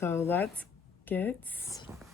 So let's get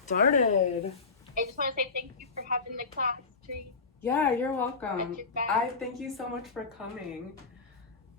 started. I just want to say thank you for having the class, Tree. Yeah, you're welcome. At your back. I thank you so much for coming.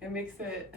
It makes it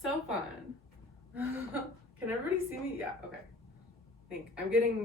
so fun. Can everybody see me? Yeah, okay. I think I'm getting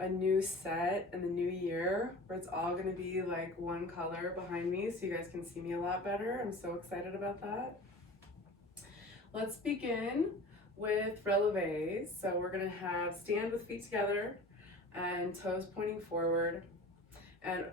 a new set in the new year where it's all gonna be like one color behind me so you guys can see me a lot better. I'm so excited about that. Let's begin with releves. So we're gonna have stand with feet together and toes pointing forward. And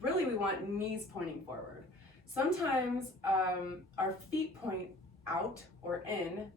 really we want knees pointing forward. Sometimes our feet point out or in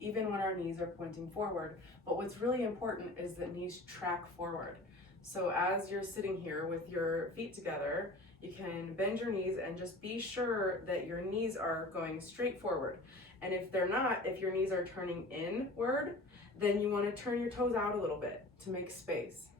even when our knees are pointing forward. But what's really important is that knees track forward. So as you're sitting here with your feet together, you can bend your knees and just be sure that your knees are going straight forward. And if they're not, if your knees are turning inward, then you want to turn your toes out a little bit to make space.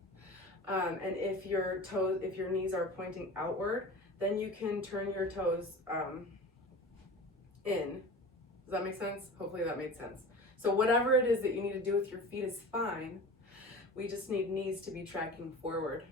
And if your knees are pointing outward, then you can turn your toes in. Does that make sense? Hopefully that made sense. So whatever it is that you need to do with your feet is fine. We just need knees to be tracking forward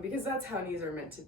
because that's how knees are meant to.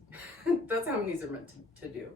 That's how knees are meant to do.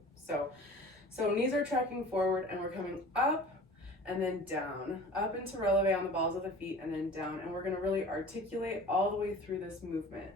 So knees are tracking forward, and we're coming up and then down, up into releve on the balls of the feet, and then down. And we're going to really articulate all the way through this movement,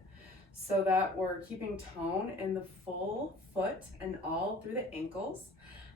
so that we're keeping tone in the full foot and all through the ankles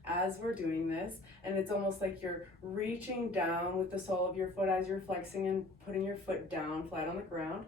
as we're doing this. And it's almost like you're reaching down with the sole of your foot as you're flexing and putting your foot down flat on the ground,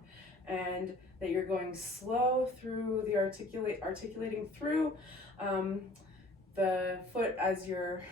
and that you're going slow through the articulating through the foot as you're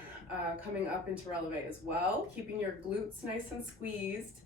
coming up into releve as well, keeping your glutes nice and squeezed,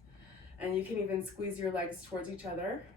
and you can even squeeze your legs towards each other.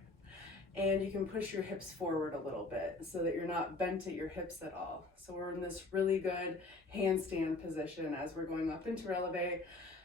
And you can push your hips forward a little bit so that you're not bent at your hips at all. So we're in this really good handstand position as we're going up into releve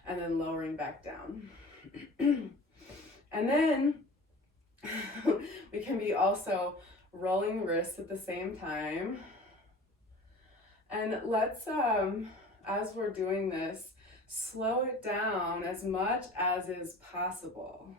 and then lowering back down. And then we can be also rolling wrists at the same time. And let's, as we're doing this, slow it down as much as is possible.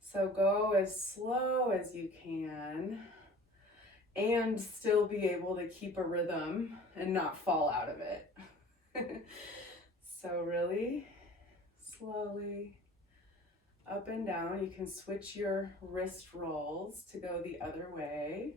So go as slow as you can and still be able to keep a rhythm and not fall out of it. So really slowly up and down. You can switch your wrist rolls to go the other way.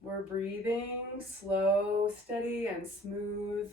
We're breathing slow, steady, and smooth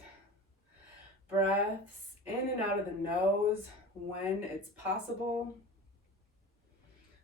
breaths in and out of the nose when it's possible.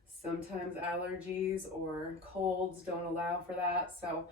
Sometimes allergies or colds don't allow for that. So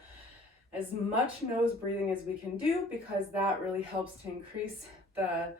as much nose breathing as we can do, because that really helps to increase the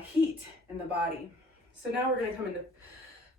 heat in the body. So now we're going to come into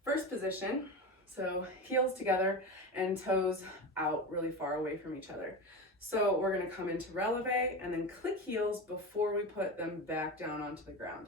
first position. So heels together and toes out really far away from each other. So we're going to come into releve and then click heels before we put them back down onto the ground.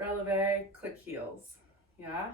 Releve, click heels. Yeah.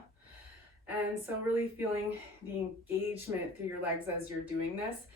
And so really feeling the engagement through your legs as you're doing this,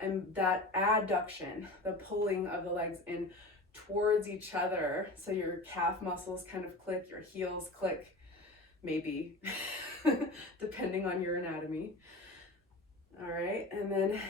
and that adduction, the pulling of the legs in towards each other. So your calf muscles kind of click, your heels click, maybe, depending on your anatomy. All right, and then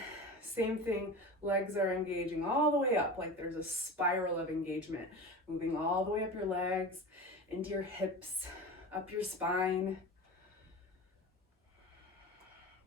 same thing, legs are engaging all the way up, like there's a spiral of engagement, moving all the way up your legs, into your hips, up your spine.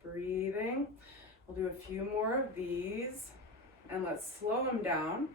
Breathing. We'll do a few more of these, and let's slow them down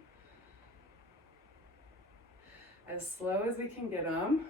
as slow as we can get them.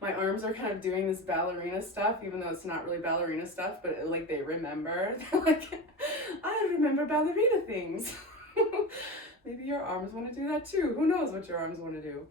My arms are kind of doing this ballerina stuff, even though it's not really ballerina stuff, but like they remember. They're like, I remember ballerina things. Maybe your arms want to do that too. Who knows what your arms want to do?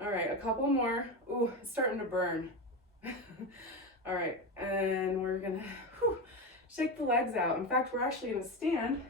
All right, a couple more. Ooh, it's starting to burn. All right, and we're gonna shake the legs out. In fact, we're actually gonna stand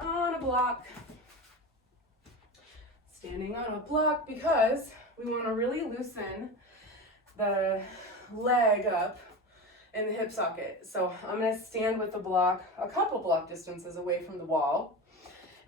on a block. Standing on a block because we wanna really loosen the leg up in the hip socket. So I'm gonna stand with the block, a couple block distances away from the wall.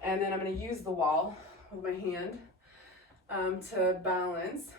And then I'm gonna use the wall with my hand to balance.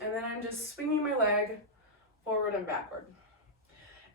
And then I'm just swinging my leg forward and backward.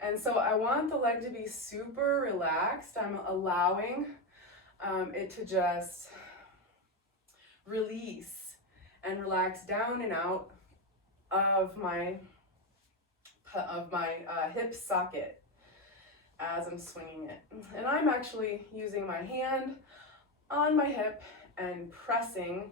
And so I want the leg to be super relaxed. I'm allowing it to just release and relax down and out of my hip socket as I'm swinging it. And I'm actually using my hand on my hip and pressing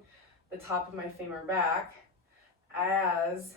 the top of my femur back as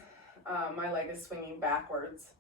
my leg is swinging backwards,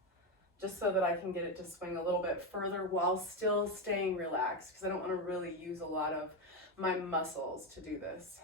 just so that I can get it to swing a little bit further while still staying relaxed, because I don't want to really use a lot of my muscles to do this.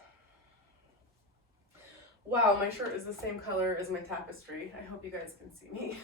Wow, my shirt is the same color as my tapestry. I hope you guys can see me.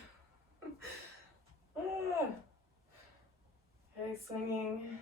Okay, swinging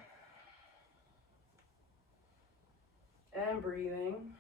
and breathing.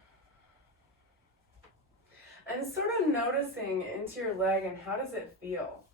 And sort of noticing into your leg and how does it feel.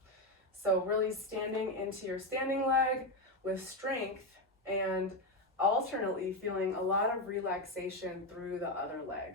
So really standing into your standing leg with strength and alternately feeling a lot of relaxation through the other leg.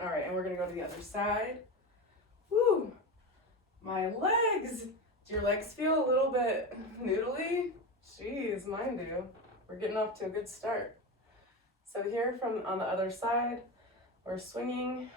All right, and we're gonna go to the other side. Woo, my legs. Do your legs feel a little bit noodly? Jeez, mine do. We're getting off to a good start. So here from on the other side, we're swinging,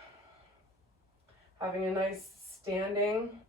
having a nice standing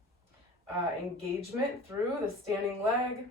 engagement through the standing leg.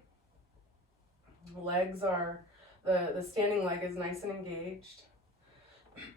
Legs are, the standing leg is nice and engaged.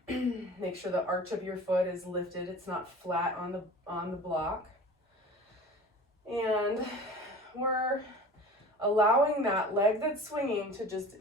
Make sure the arch of your foot is lifted. It's not flat on the block. And we're allowing that leg that's swinging to just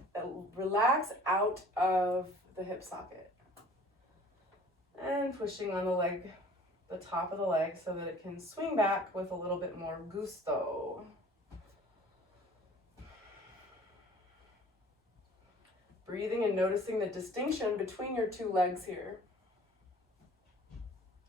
relax out of the hip socket. And pushing on the leg, the top of the leg, so that it can swing back with a little bit more gusto. Breathing and noticing the distinction between your two legs here.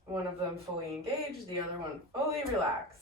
One of them fully engaged, the other one fully relaxed.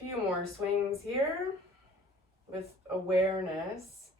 Few more swings here with awareness.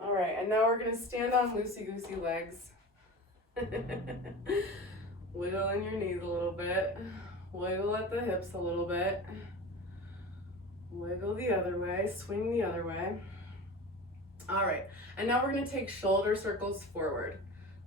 All right, and now we're gonna stand on loosey-goosey legs. Wiggle in your knees a little bit. Wiggle at the hips a little bit. Wiggle the other way, swing the other way. All right, and now we're gonna take shoulder circles forward.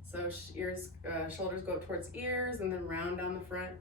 So shoulders go up towards ears and then round down the front.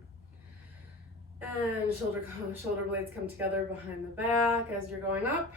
And shoulder blades come together behind the back as you're going up.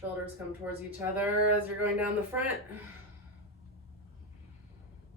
Shoulders come towards each other as you're going down the front.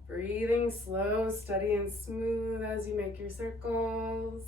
Breathing slow, steady, and smooth as you make your circles.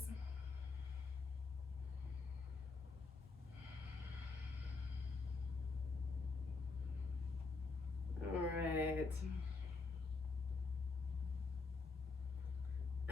All right.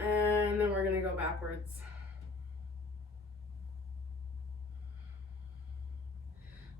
And then we're gonna go backwards.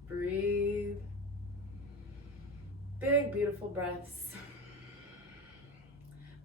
Breathe. Big, beautiful breaths.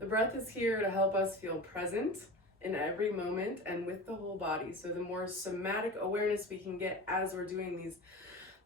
The breath is here to help us feel present in every moment and with the whole body. So the more somatic awareness we can get as we're doing these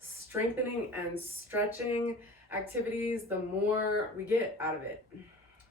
strengthening and stretching activities, the more we get out of it.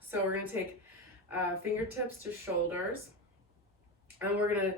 So we're gonna take fingertips to shoulders, and we're gonna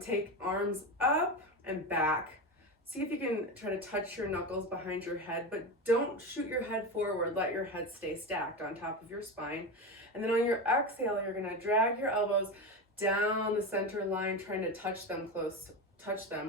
take arms up and back. See if you can try to touch your knuckles behind your head, but don't shoot your head forward. Let your head stay stacked on top of your spine. And then on your exhale, you're gonna drag your elbows down the center line, trying to touch them,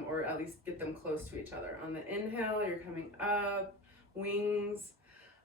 or at least get them close to each other. On the inhale, you're coming up, wings.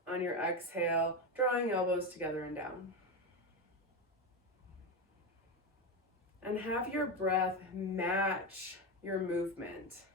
On your exhale, drawing elbows together and down. And have your breath match your movement,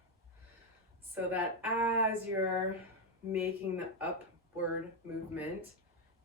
so that as you're making the upward movement,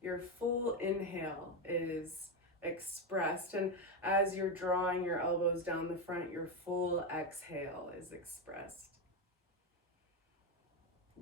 your full inhale is expressed. And as you're drawing your elbows down the front, your full exhale is expressed.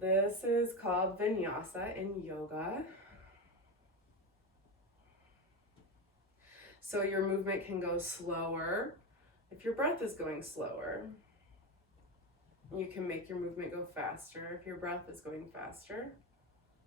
This is called vinyasa in yoga. So your movement can go slower if your breath is going slower. You can make your movement go faster if your breath is going faster.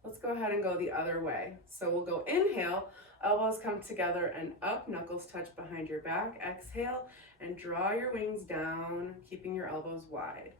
Let's go ahead and go the other way. So we'll go inhale, elbows come together and up, knuckles touch behind your back. Exhale and draw your wings down, keeping your elbows wide.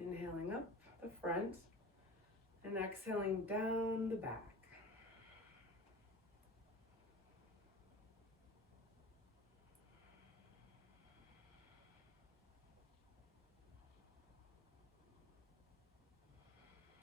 Inhaling up the front and exhaling down the back.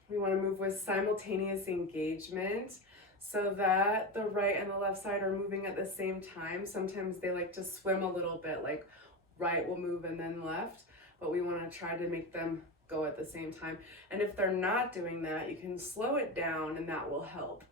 We want to move with simultaneous engagement so that the right and the left side are moving at the same time. Sometimes they like to swim a little bit, like right will move and then left, but we want to try to make them go at the same time. And if they're not doing that, you can slow it down and that will help.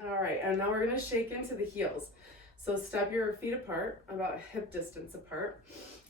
All right, and now we're going to shake into the heels. So step your feet apart, about hip distance apart,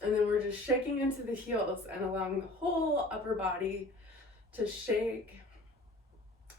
and then we're just shaking into the heels and allowing the whole upper body to shake,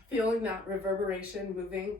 feeling that reverberation moving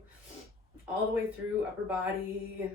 all the way through upper body,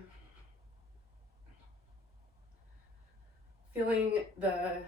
feeling the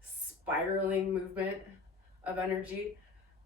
spiraling movement of energy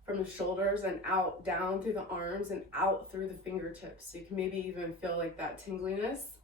from the shoulders and out, down through the arms and out through the fingertips. So you can maybe even feel like that tingliness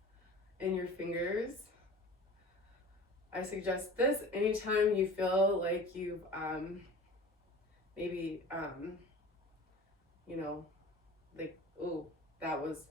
in your fingers. I suggest this anytime you feel like you've maybe you know, like, oh, that was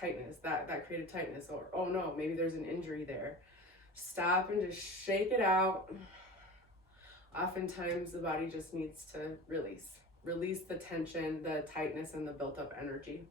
tightness, that created tightness, or oh no, maybe there's an injury there. Stop and just shake it out. Oftentimes the body just needs to release the tension, the tightness, and the built up energy.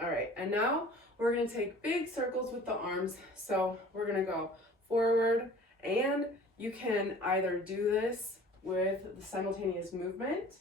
All right, and now we're gonna take big circles with the arms. So we're gonna go forward, and you can either do this with the simultaneous movement,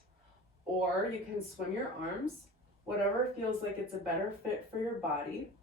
or you can swim your arms, whatever feels like it's a better fit for your body.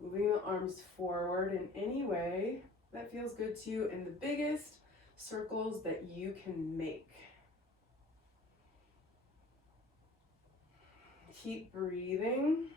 Moving the arms forward in any way that feels good to you in the biggest circles that you can make. Keep breathing.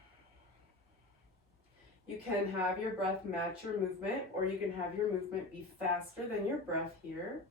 You can have your breath match your movement, or you can have your movement be faster than your breath here.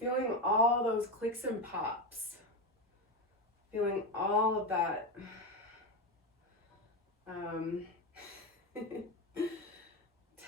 Feeling all those clicks and pops. Feeling all of that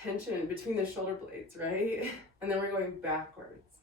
tension between the shoulder blades, right? And then we're going backwards.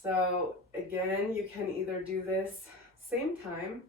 So again, you can either do this same time,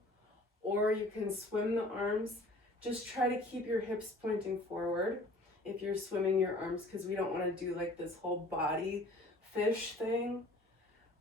or you can swim the arms. Just try to keep your hips pointing forward if you're swimming your arms, because we don't want to do like this whole body fish thing.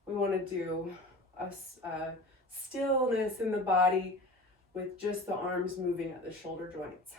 We want to do a stillness in the body with just the arms moving at the shoulder joints.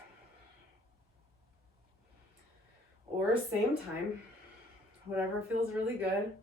Or same time, whatever feels really good.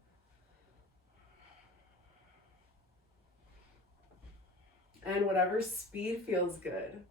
And whatever speed feels good.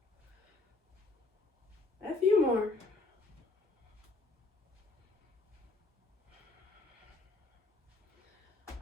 A few more.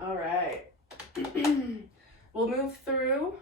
All right. We'll move through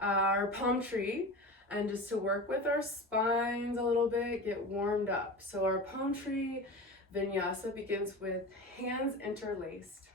our palm tree, and just to work with our spines a little bit, get warmed up. So our palm tree vinyasa begins with hands interlaced,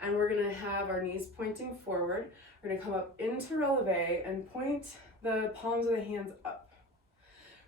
and we're gonna have our knees pointing forward. We're gonna come up into releve and point the palms of the hands up.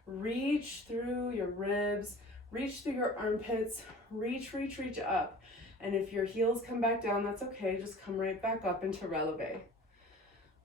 Reach through your ribs, reach through your armpits, reach up. And if your heels come back down, that's okay. Just come right back up into releve.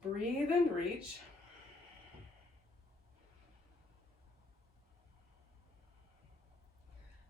Breathe and reach.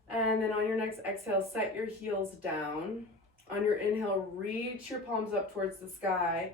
And then on your next exhale, set your heels down. On your inhale, reach your palms up towards the sky.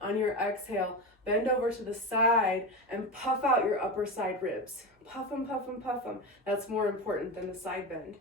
On your exhale, bend over to the side and puff out your upper side ribs. Puff them, puff them, puff them. That's more important than the side bend.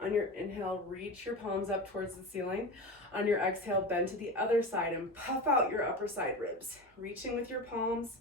On your inhale, reach your palms up towards the ceiling. On your exhale, bend to the other side and puff out your upper side ribs, reaching with your palms.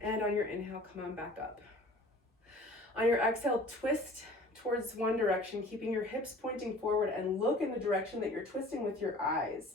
And on your inhale, come on back up. On your exhale, twist towards one direction, keeping your hips pointing forward, and look in the direction that you're twisting with your eyes.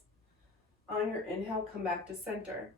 On your inhale, come back to center.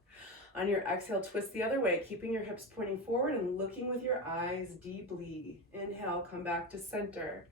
On your exhale, twist the other way, keeping your hips pointing forward and looking with your eyes deeply. Inhale, come back to center.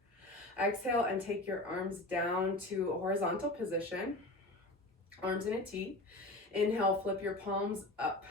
Exhale and take your arms down to a horizontal position, arms in a T. Inhale, flip your palms up.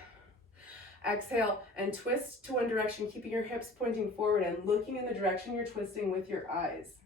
Exhale and twist to one direction, keeping your hips pointing forward and looking in the direction you're twisting with your eyes.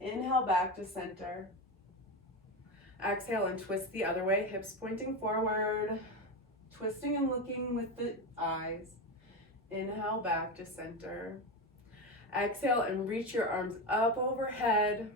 Inhale, back to center. Exhale and twist the other way, hips pointing forward, twisting and looking with the eyes. Inhale, back to center. Exhale and reach your arms up overhead.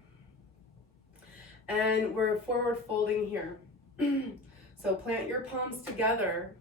And we're forward folding here. So plant your palms together.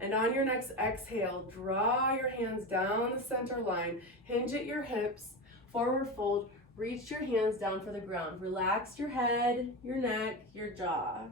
And on your next exhale, draw your hands down the center line, hinge at your hips, forward fold, reach your hands down for the ground. Relax your head, your neck, your jaw.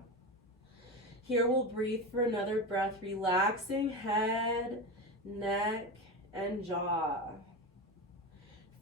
Here we'll breathe for another breath, relaxing head, neck, and jaw.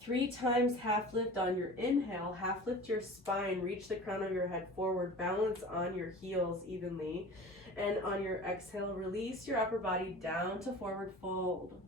3 times half lift on your inhale, half lift your spine, reach the crown of your head forward, balance on your heels evenly. And on your exhale, release your upper body down to forward fold.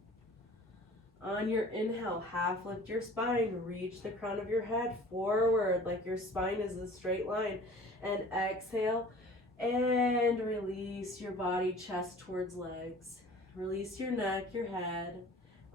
On your inhale, half lift your spine, reach the crown of your head forward like your spine is a straight line. And exhale and release your body, chest towards legs. Release your neck, your head.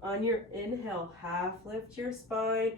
On your inhale, half lift your spine,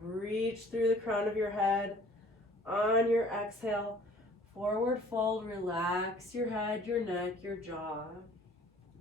reach through the crown of your head. On your exhale, forward fold, relax your head, your neck, your jaw.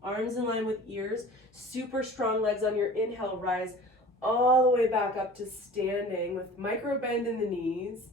Arms in line with ears, super strong legs on your inhale, rise all the way back up to standing with micro bend in the knees.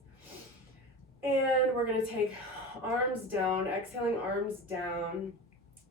And we're gonna take arms down, exhaling arms down,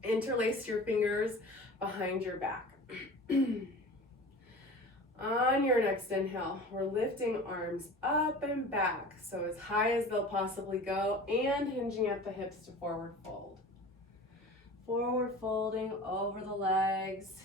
interlace your fingers behind your back. On your next inhale, we're lifting arms up and back, so as high as they'll possibly go, and hinging at the hips to forward fold. Forward folding over the legs,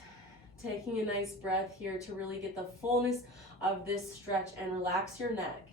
taking a nice breath here to really get the fullness of this stretch and relax your neck.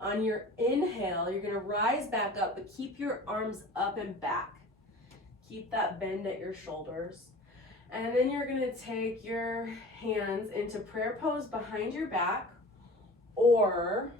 On your inhale, you're gonna rise back up, but keep your arms up and back. Keep that bend at your shoulders. And then you're gonna take your hands into prayer pose behind your back, or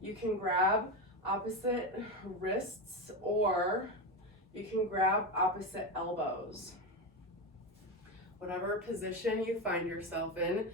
you can grab opposite wrists, or you can grab opposite elbows. Whatever position you find yourself in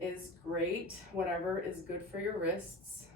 is great, whatever is good for your wrists.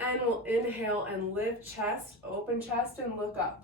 And we'll inhale and lift chest, open chest, and look up.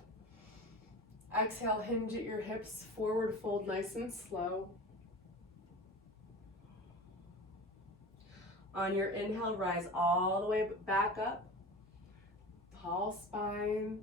Exhale, hinge at your hips, forward fold nice and slow. On your inhale, rise all the way back up. Tall spine.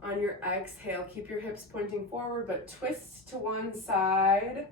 On your exhale, keep your hips pointing forward, but twist to one side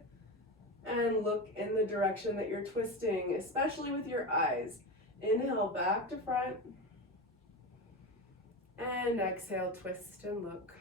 and look in the direction that you're twisting, especially with your eyes. Inhale, back to front. And exhale, twist and look.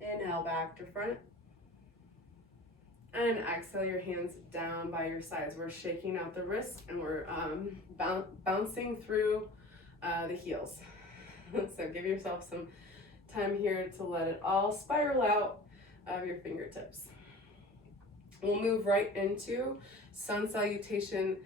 Inhale, back to front. And exhale your hands down by your sides. We're shaking out the wrists and we're bouncing through the heels. So give yourself some time here to let it all spiral out of your fingertips. We'll move right into Sun Salutation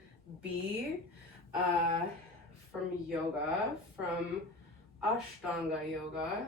B from yoga, from Ashtanga yoga.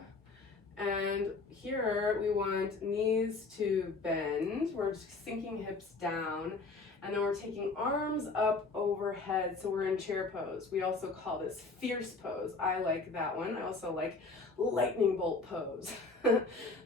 And here we want knees to bend. We're just sinking hips down, and then we're taking arms up overhead, so we're in chair pose. We also call this fierce pose. I like that one. I also like lightning bolt pose.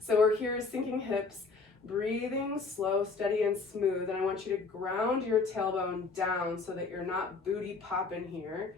So we're here sinking hips, breathing slow, steady, and smooth, and I want you to ground your tailbone down so that you're not booty popping here.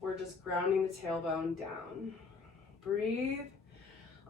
We're just grounding the tailbone down. Breathe.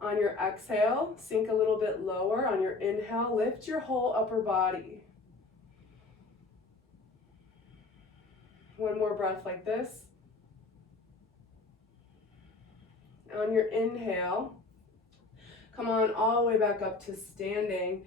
On your exhale, sink a little bit lower. On your inhale, lift your whole upper body. One more breath like this. On your inhale, come on all the way back up to standing.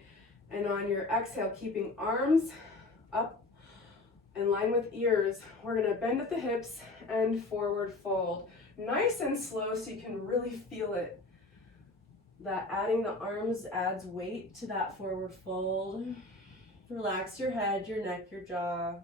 And on your exhale, keeping arms up in line with ears, we're gonna bend at the hips and forward fold. Nice and slow so you can really feel it. That adding the arms adds weight to that forward fold. Relax your head, your neck, your jaw.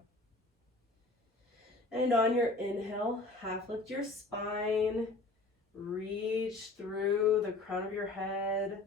And on your inhale, half lift your spine. Reach through the crown of your head.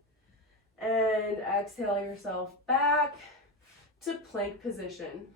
And exhale yourself back to plank position.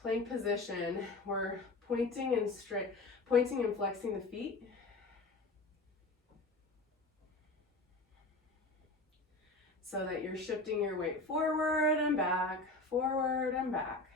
Plank position, we're pointing and flexing the feet. So that you're shifting your weight forward and back, forward and back.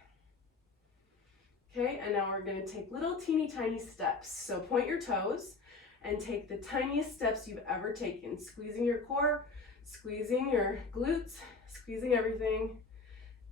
Okay, and now we're gonna take little teeny tiny steps. So point your toes and take the tiniest steps you've ever taken, squeezing your core, squeezing your glutes, squeezing everything.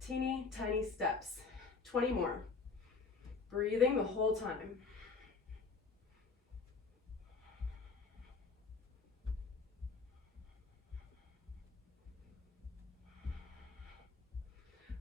Teeny tiny steps. 20 more. Breathing the whole time.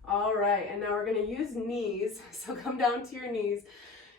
All right, and now we're gonna use knees. So come down to your knees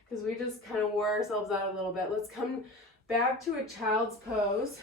because we just kind of wore ourselves out a little bit. Let's come back to a child's pose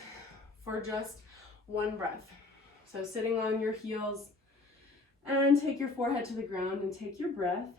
for just one breath. So sitting on your heels and take your forehead to the ground and take your breath.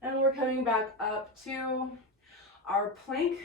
And we're coming back up to our plank,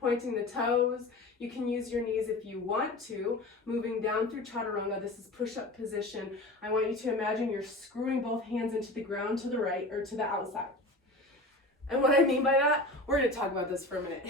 pointing the toes. You can use your knees if you want to. Moving down through chaturanga, this is push-up position. I want you to imagine you're screwing both hands into the ground to the right or to the outside. And what I mean by that, we're gonna talk about this for a minute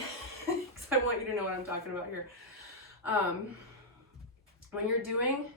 because I want you to know what I'm talking about here. When you're doing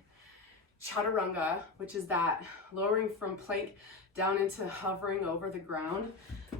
chaturanga, which is that lowering from plank down into hovering over the ground,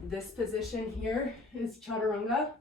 this position here is chaturanga.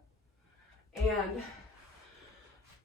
And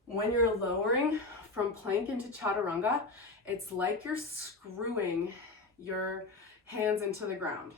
when you're lowering from plank into chaturanga, it's like you're screwing your hands into the ground,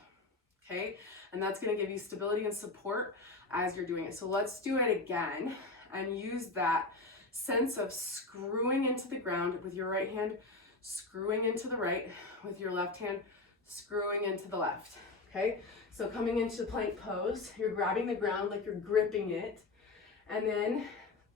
okay? And that's gonna give you stability and support as you're doing it. So let's do it again and use that sense of screwing into the ground with your right hand, screwing into the right, with your left hand, screwing into the left, okay? So coming into plank pose, you're grabbing the ground like you're gripping it, and then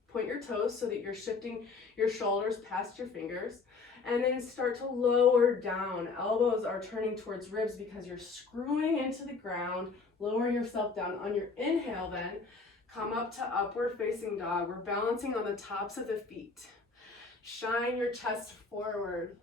point your toes so that you're shifting your shoulders past your fingers, and then start to lower down. Elbows are turning towards ribs because you're screwing into the ground, lowering yourself down. On your inhale then, come up to upward facing dog. We're balancing on the tops of the feet. Shine your chest forward.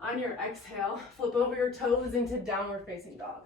On your exhale, flip over your toes into downward facing dog.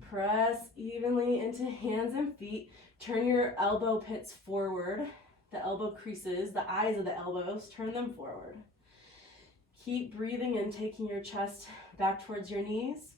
Press evenly into hands and feet. Turn your elbow pits forward. The elbow creases, the eyes of the elbows, turn them forward. Keep breathing and taking your chest back towards your knees.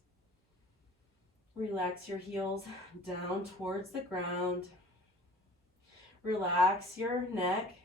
Relax your heels down towards the ground. Relax your neck.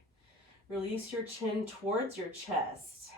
Release your chin towards your chest.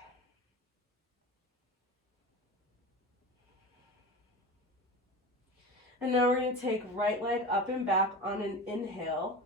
And now we're going to take right leg up and back on an inhale.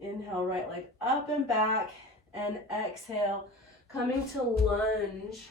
Inhale, right leg up and back, and exhale, coming to lunge.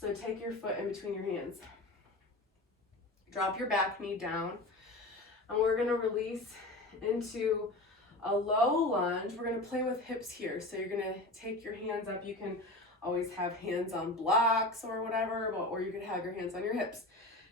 So take your foot in between your hands. Drop your back knee down, and we're gonna release into a low lunge. We're gonna play with hips here. So you're gonna take your hands up. You can always have hands on blocks or whatever, or you could have your hands on your hips.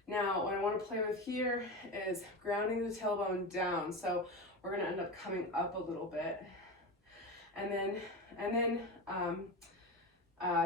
Now, what I wanna play with here is grounding the tailbone down. So we're gonna end up coming up a little bit, and then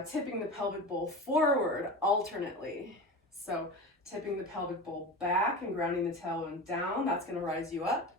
tipping the pelvic bowl forward alternately. So tipping the pelvic bowl back and grounding the tailbone down, that's gonna rise you up.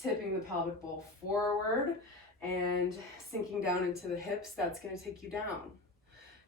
Tipping the pelvic bowl forward and sinking down into the hips, that's gonna take you down.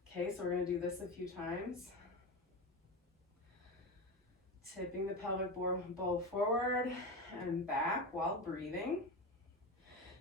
Okay, so we're gonna do this a few times. Tipping the pelvic bowl forward and back while breathing.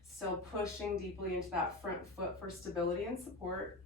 Still pushing deeply into that front foot for stability and support.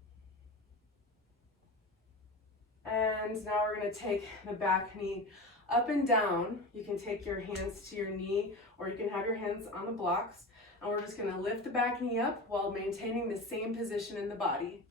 And now we're gonna take the back knee up and down. You can take your hands to your knee, or you can have your hands on the blocks. And we're just gonna lift the back knee up while maintaining the same position in the body.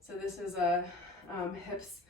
So this is a hips,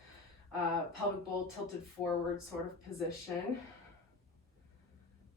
pelvic bowl tilted forward sort of position.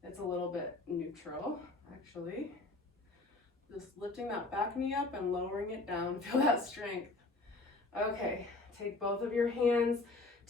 It's a little bit neutral, actually. Just lifting that back knee up and lowering it down. Feel that strength. Okay, take both of your hands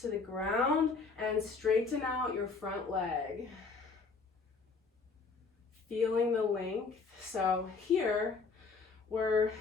to the ground and straighten out your front leg. Feeling the length. So here, we're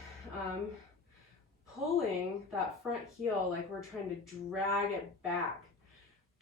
pulling that front heel like we're trying to drag it back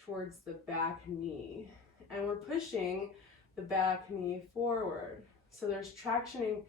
towards the back knee. And we're pushing the back knee forward. So there's traction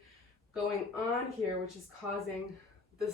going on here, which is causing the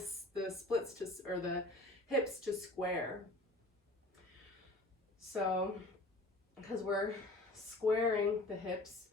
splits to, or the hips to square. So, because we're squaring the hips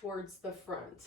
towards the front.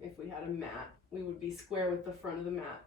If we had a mat, we would be square with the front of the mat.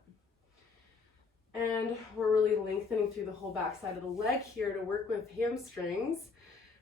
And we're really lengthening through the whole back side of the leg here to work with hamstrings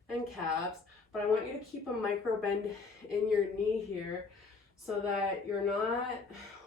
and calves. But I want you to keep a micro bend in your knee here so that you're not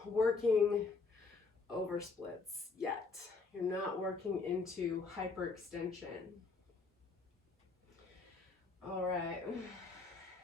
working over splits yet. You're not working into hyperextension. All right,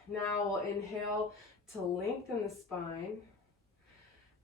now we'll inhale to lengthen the spine.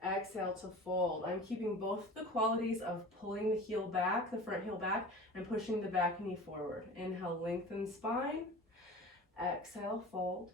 Exhale to fold. I'm keeping both the qualities of pulling the heel back, the front heel back, and pushing the back knee forward. Inhale, lengthen spine. Exhale, fold.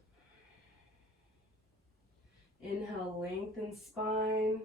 Inhale, lengthen spine.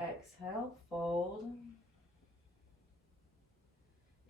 Exhale, fold.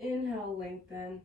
Inhale, lengthen.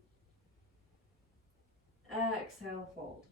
Exhale, fold.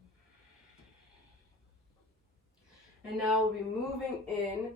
And now we'll be moving in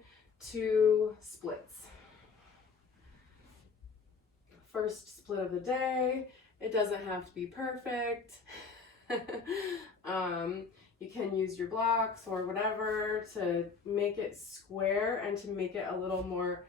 to splits. First split of the day. It doesn't have to be perfect. You can use your blocks or whatever to make it square and to make it a little more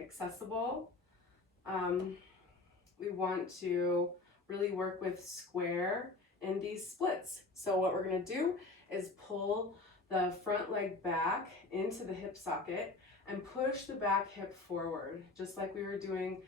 accessible. We want to really work with square in these splits. So what we're going to do is pull the front leg back into the hip socket and push the back hip forward, just like we were doing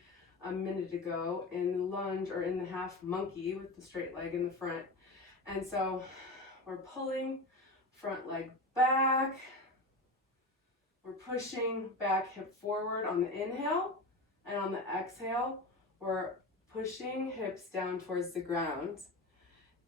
a minute ago in the lunge or in the half monkey with the straight leg in the front. And so we're pulling front leg back. We're pushing back hip forward on the inhale, and on the exhale, we're pushing hips down towards the ground.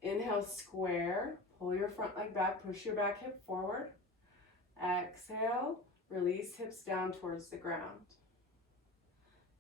Inhale, square, pull your front leg back, push your back hip forward. Exhale, release hips down towards the ground.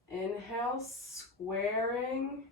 Inhale, squaring.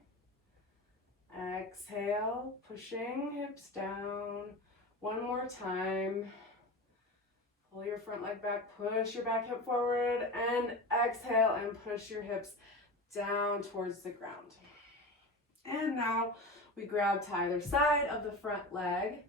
Exhale, pushing hips down. One more time. Pull your front leg back, push your back hip forward, and exhale and push your hips down towards the ground. And now we grab to either side of the front leg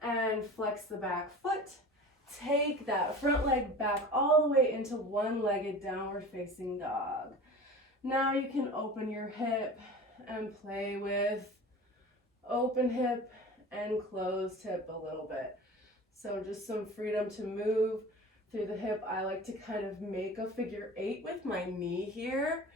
and flex the back foot. Take that front leg back all the way into one-legged downward facing dog. Now you can open your hip and play with open hip and closed hip a little bit. So just some freedom to move through the hip. I like to kind of make a figure 8 with my knee here.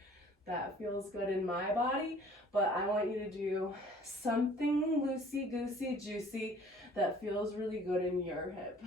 That feels good in my body, but I want you to do something loosey-goosey, juicy that feels really good in your hip.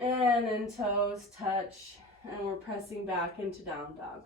And then toes touch, and we're pressing back into down dog.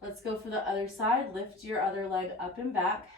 Let's go for the other side. Lift your other leg up and back.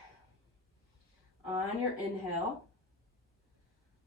On your inhale.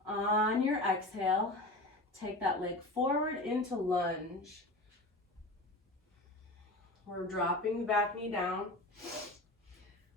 On your exhale, take that leg forward into lunge. We're dropping the back knee down.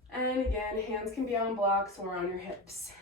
And again, hands can be on blocks or on your hips.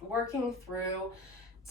Working through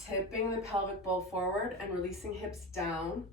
tipping the pelvic bowl forward and releasing hips down,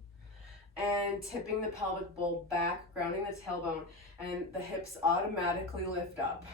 and tipping the pelvic bowl back, grounding the tailbone, and the hips automatically lift up.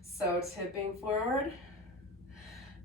So tipping forward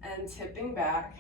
and tipping back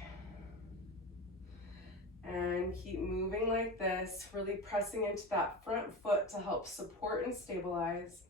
And keep moving like this, really pressing into that front foot to help support and stabilize.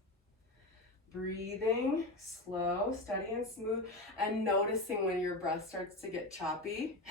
Breathing, slow, steady, and smooth, and noticing when your breath starts to get choppy.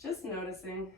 Just noticing.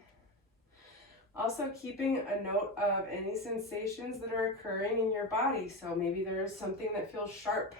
Also keeping a note of any sensations that are occurring in your body. So maybe there's something that feels sharp.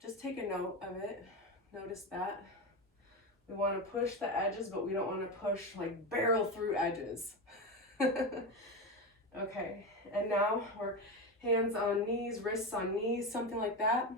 Just take a note of it. Notice that. We want to push the edges, but we don't want to push, like, barrel through edges. Okay, and now we're hands on knees, wrists on knees, something like that.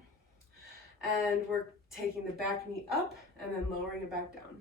And we're taking the back knee up and then lowering it back down.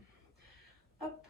Up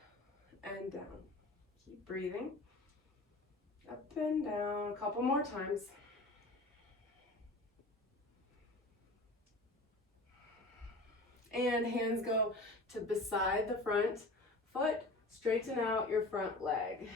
and down. Keep breathing. Up and down, a couple more times. And hands go to beside the front foot, straighten out your front leg.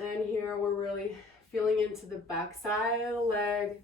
And here we're really feeling into the back side of the leg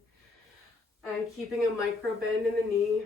and keeping a micro bend in the knee.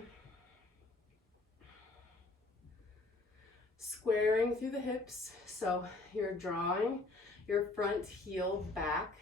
Squaring through the hips, so you're drawing your front heel back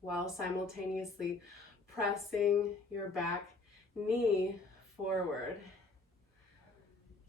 while simultaneously pressing your back knee forward.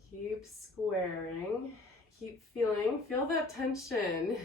Keep squaring, keep feeling, feel that tension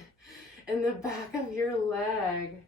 in the back of your leg.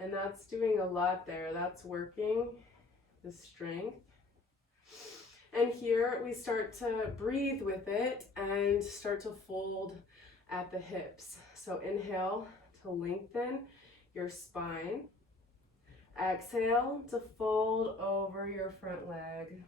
And that's doing a lot there. That's working the strength. And here we start to breathe with it and start to fold at the hips. So inhale to lengthen your spine. Exhale to fold over your front leg.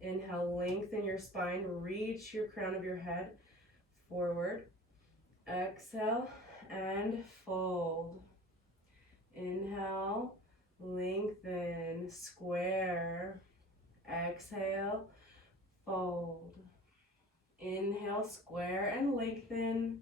Inhale, lengthen your spine, reach your crown of your head forward. Exhale and fold. Inhale, lengthen, square. Exhale, fold. Inhale, square and lengthen.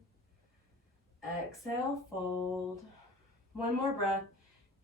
Exhale, fold. One more breath.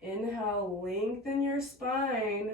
Inhale, lengthen your spine.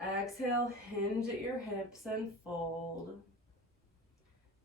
Exhale, hinge at your hips and fold.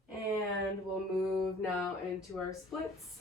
And we'll move now into our splits.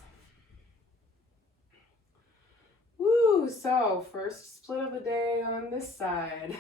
Woo, so first split of the day on this side.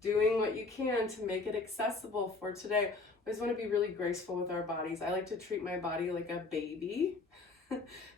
Doing what you can to make it accessible for today. We always want to be really graceful with our bodies. I like to treat my body like a baby.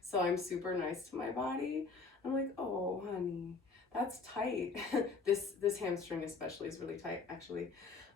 So I'm super nice to my body. I'm like, oh, honey, that's tight. This hamstring especially is really tight, actually.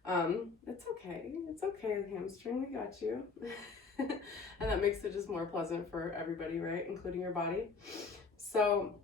It's okay. It's okay, hamstring, we got you. And that makes it just more pleasant for everybody, right? Including your body. So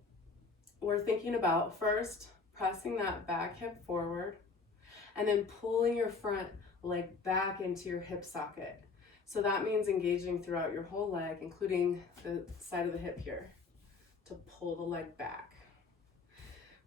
we're thinking about first pressing that back hip forward and then pulling your front leg back into your hip socket. So that means engaging throughout your whole leg, including the side of the hip here, to pull the leg back.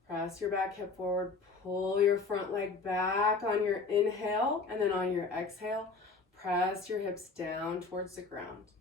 Press your back hip forward, pull your front leg back on your inhale, and then on your exhale, press your hips down towards the ground.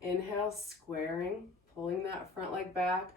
Inhale, squaring, pulling that front leg back,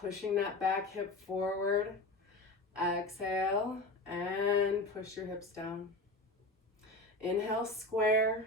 pushing that back hip forward. Exhale, and push your hips down. Inhale, square.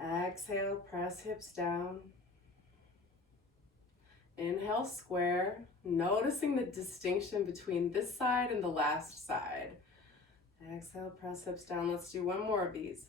Exhale, press hips down. Inhale, square, noticing the distinction between this side and the last side. Exhale, press hips down. Let's do one more of these.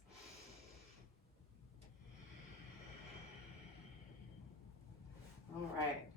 All right.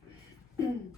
And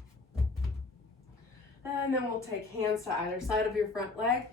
then we'll take hands to either side of your front leg.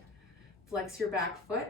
Flex your back foot.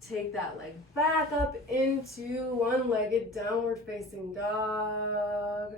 Take that leg back up into one-legged downward facing dog.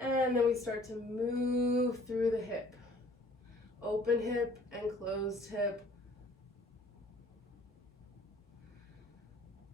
And then we start to move through the hip. Open hip and closed hip.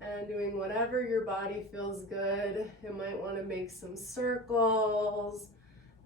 And doing whatever your body feels good. You might want to make some circles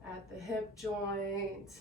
at the hip joint.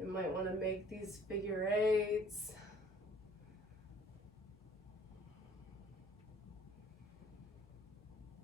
You might want to make these figure eights.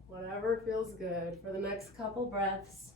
Whatever feels good for the next couple breaths.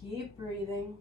Keep breathing.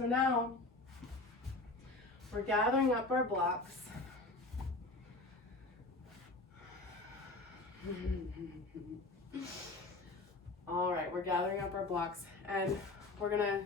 So now we're gathering up our blocks. All right, we're gathering up our blocks, and we're gonna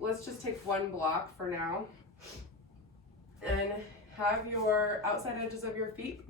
let's just take one block for now, and have your outside edges of your feet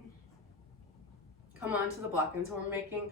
come onto the block. And so we're making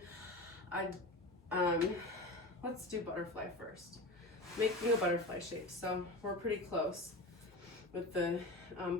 let's do butterfly first. Making a butterfly shape. So we're pretty close with the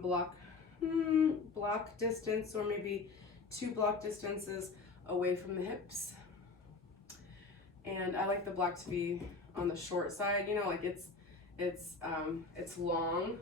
block distance, or maybe 2 block distances away from the hips. And I like the block to be on the short side, you know, like it's long,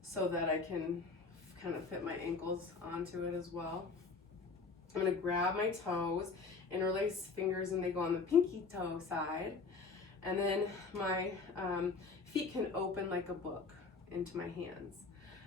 so that I can kind of fit my ankles onto it as well. I'm gonna grab my toes, interlace fingers, and they go on the pinky toe side. And then my feet can open like a book into my hands.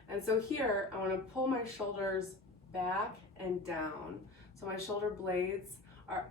And so here, I want to pull my shoulders back and down. So my shoulder blades are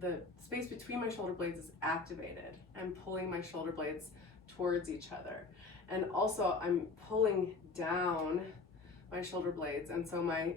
the space between my shoulder blades is activated. I'm pulling my shoulder blades towards each other. And also I'm pulling down my shoulder blades. And so my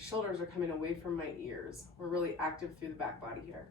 shoulders are coming away from my ears. We're really active through the back body here.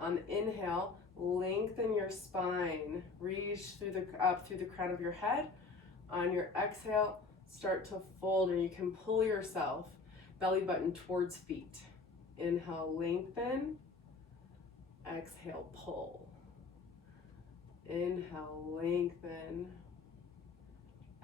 On the inhale, lengthen your spine, reach up through the crown of your head. On your exhale, start to fold, and you can pull yourself belly button towards feet. Inhale, lengthen. Exhale, pull. Inhale, lengthen.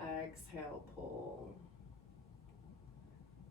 Exhale, pull.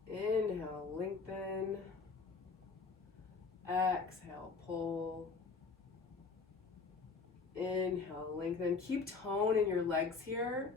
Inhale, lengthen. Exhale, pull. Inhale, lengthen. Keep tone in your legs here,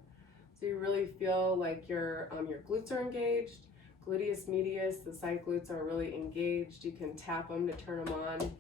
so you really feel like your glutes are engaged. Gluteus medius, the side glutes are really engaged. You can tap them to turn them on.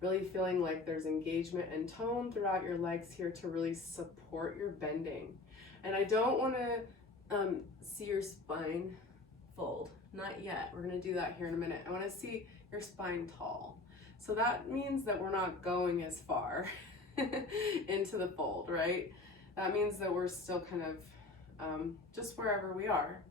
Really feeling like there's engagement and tone throughout your legs here to really support your bending. And I don't want to see your spine fold. Not yet. We're going to do that here in a minute. I want to see your spine tall. So that means that we're not going as far into the fold, right? That means that we're still kind of just wherever we are.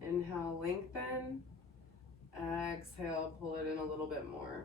Inhale, lengthen. Exhale, pull it in a little bit more.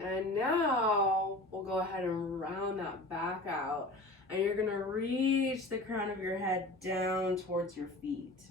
And now we'll go ahead and round that back out. And you're gonna reach the crown of your head down towards your feet.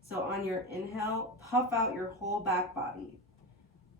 So on your inhale, puff out your whole back body.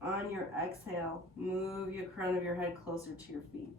On your exhale, move your crown of your head closer to your feet.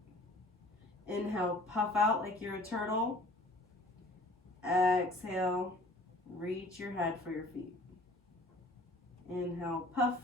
Inhale, puff out like you're a turtle. Exhale, reach your head for your feet. Inhale, puff.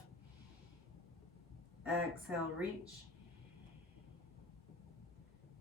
Exhale, reach.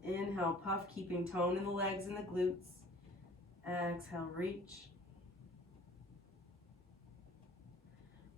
Inhale, puff, keeping tone in the legs and the glutes. Exhale, reach.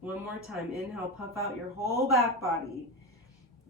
One more time. Inhale, puff out your whole back body.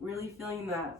Really feeling that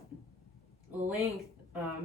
length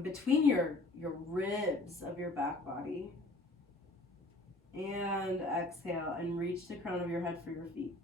between your ribs of your back body. And exhale, and reach the crown of your head for your feet.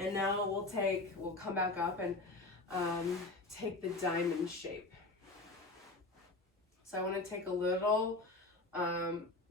And now we'll come back up and take the diamond shape. So I want to take a little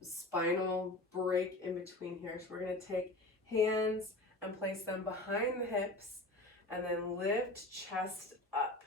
spinal break in between here. So we're going to take hands and place them behind the hips, and then lift chest up.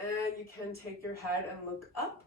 And you can take your head and look up,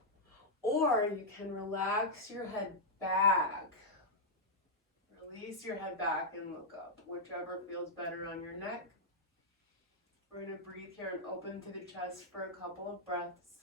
or you can relax your head back. Release your head back and look up, whichever feels better on your neck. We're going to breathe here and open through the chest for a couple of breaths.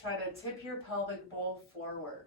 Try to tip your pelvic bowl forward.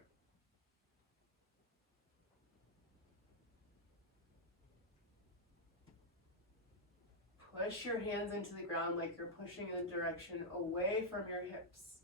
Push your hands into the ground like you're pushing in the direction away from your hips.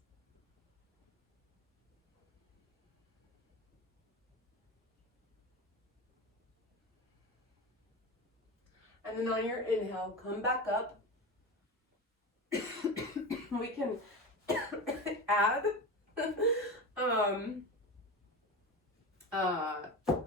And then on your inhale, come back up. We can add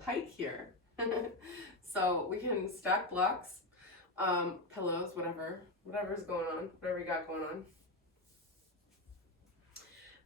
height here. So we can stack blocks, pillows, whatever's going on, whatever you got going on.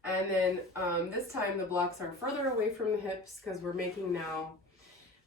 And then this time the blocks are further away from the hips because we're making now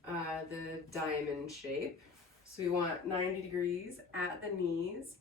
the diamond shape. So we want 90 degrees at the knees.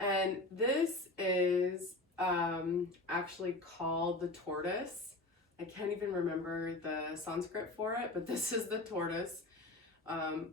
And this is actually called the tortoise. I can't even remember the Sanskrit for it, but this is the tortoise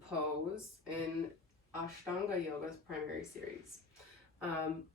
pose in Ashtanga Yoga's primary series.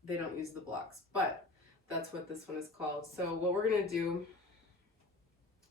They don't use the blocks, but that's what this one is called. So what we're gonna do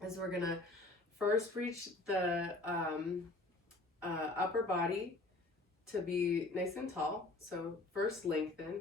is we're gonna first reach the upper body to be nice and tall. So first lengthen,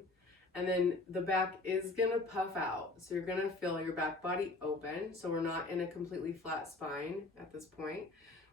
and then the back is gonna puff out. So you're gonna feel your back body open. So we're not in a completely flat spine at this point.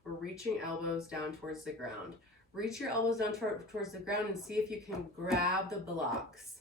We're reaching elbows down towards the ground. Reach your elbows down towards the ground and see if you can grab the blocks.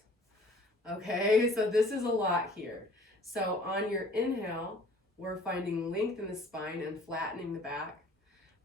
Okay, so this is a lot here. So on your inhale, we're finding length in the spine and flattening the back.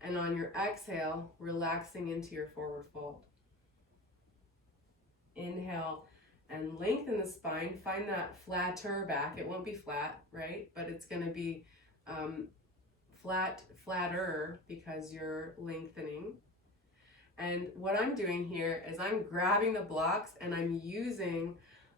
And on your exhale, relaxing into your forward fold. Inhale and lengthen the spine. Find that flatter back. It won't be flat, right? But it's going to be flatter because you're lengthening. And what I'm doing here is I'm grabbing the blocks and I'm using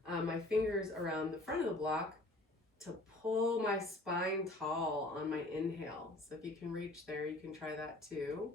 my fingers around the front of the block to pull my spine tall on my inhale. So if you can reach there, you can try that too.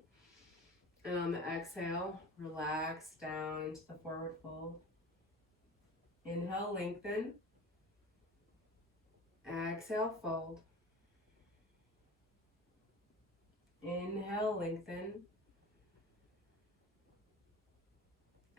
And on the exhale, relax down into the forward fold. Inhale, lengthen. Exhale, fold. Inhale, lengthen.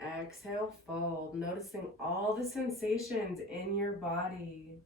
Exhale, fold. Noticing all the sensations in your body.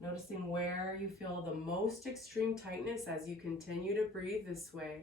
Noticing where you feel the most extreme tightness as you continue to breathe this way.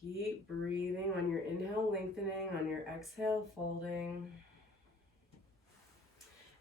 Keep breathing on your inhale, lengthening, on your exhale, folding.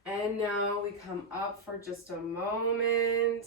And now we come up for just a moment.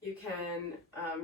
You can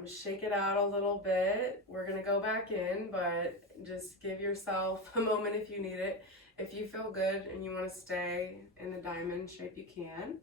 shake it out a little bit. We're gonna go back in, but just give yourself a moment if you need it. If you feel good and you wanna stay in the diamond shape, you can.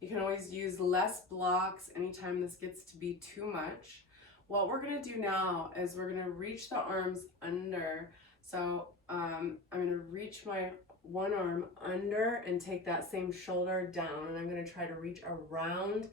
You can always use less blocks anytime this gets to be too much. What we're gonna do now is we're gonna reach the arms under. So I'm gonna reach my one arm under and take that same shoulder down, and I'm gonna try to reach around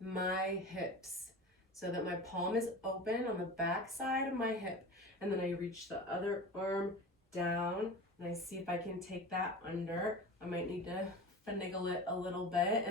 my hips so that my palm is open on the back side of my hip, and then I reach the other arm down and I see if I can take that under. I might need to finagle it a little bit.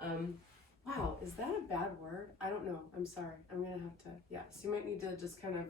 And wow, is that a bad word? I don't know, I'm sorry, I'm gonna have to, yeah, so you might need to just kind of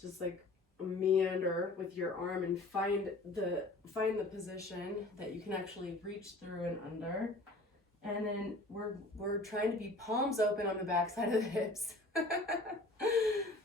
just like meander with your arm and find the position that you can actually reach through and under. And then we're trying to be palms open on the back side of the hips.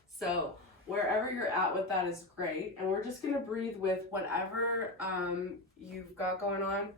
So wherever you're at with that is great. And we're just gonna breathe with whatever you've got going on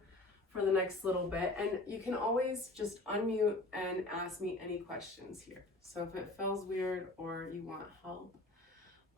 for the next little bit. And you can always just unmute and ask me any questions here. So if it feels weird or you want help,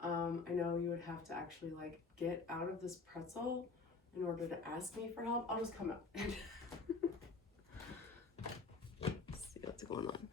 I know you would have to actually like get out of this pretzel in order to ask me for help. I'll just come out. What's going on?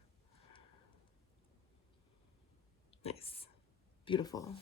Nice. Beautiful.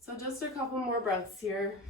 So just a couple more breaths here.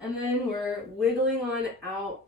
And then we're wiggling on out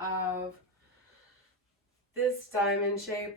of this diamond shape,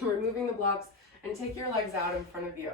removing the blocks, and take your legs out in front of you.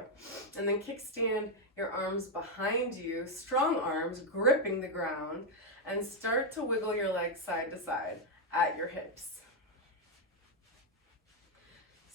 And then kickstand your arms behind you, strong arms gripping the ground, and start to wiggle your legs side to side at your hips.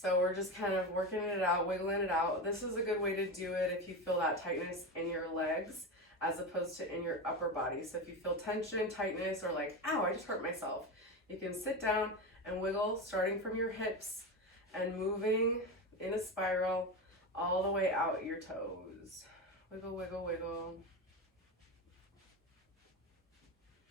So we're just kind of working it out, wiggling it out. This is a good way to do it if you feel that tightness in your legs as opposed to in your upper body. So if you feel tension, tightness, or like, ow, I just hurt myself, you can sit down and wiggle starting from your hips and moving in a spiral all the way out your toes. Wiggle, wiggle, wiggle.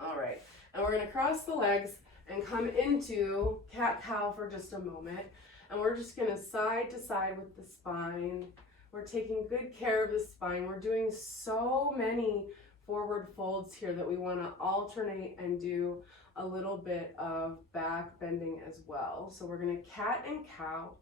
All right, and we're gonna cross the legs and come into cat-cow for just a moment. And we're just gonna side to side with the spine. We're taking good care of the spine. We're doing so many forward folds here that we wanna alternate and do a little bit of back bending as well. So we're gonna cat and cow.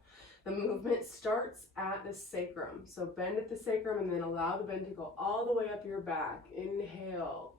The movement starts at the sacrum. So bend at the sacrum and then allow the bend to go all the way up your back. Inhale.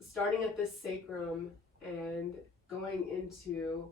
Starting at the sacrum and going into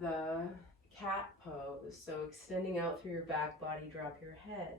the cat pose. So extending out through your back body, drop your head.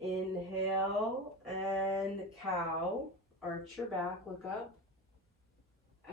Inhale and cow. Arch your back, look up.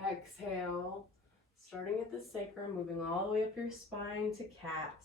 Exhale. Starting at the sacrum, moving all the way up your spine to cat.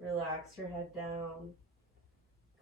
Relax your head down.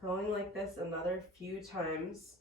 Going like this another few times.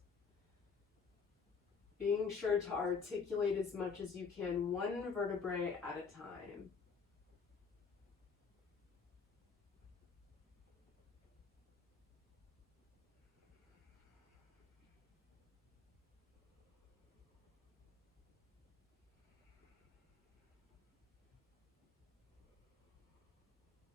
Being sure to articulate as much as you can, one vertebrae at a time.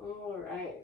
All right.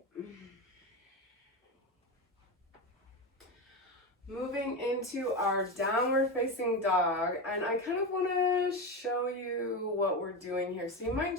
Moving into our downward facing dog, and I kind of want to show you what we're doing here. So you might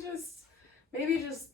maybe just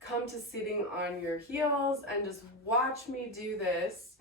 come to sitting on your heels and just watch me do this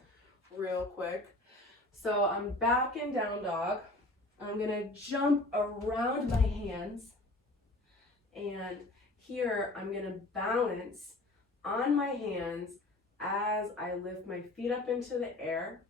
real quick. So I'm back in down dog. I'm gonna jump around my hands, and here I'm gonna balance on my hands as I lift my feet up into the air.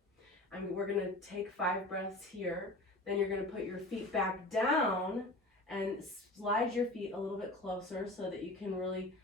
We're gonna take 5 breaths here. Then you're gonna put your feet back down and slide your feet a little bit closer so that you can really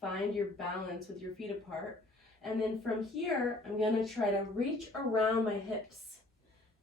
find your balance with your feet apart. And then from here, I'm gonna try to reach around my hips.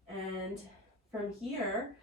And from here,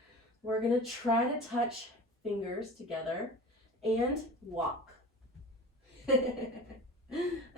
we're gonna try to touch fingers together and walk.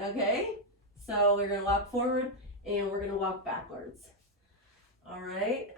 Okay, so we're gonna walk forward and we're gonna walk backwards. All right,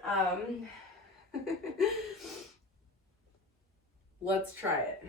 let's try it.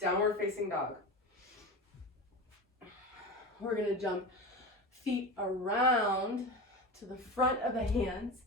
Downward facing dog. We're gonna jump feet around to the front of the hands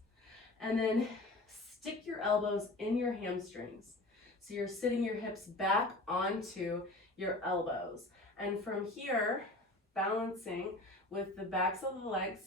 and then stick your elbows in your hamstrings. So you're sitting your hips back onto your elbows. And from here, balancing with the backs of the legs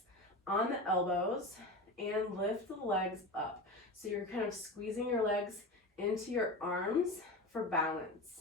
on the elbows and lift the legs up. So you're kind of squeezing your legs into your arms for balance.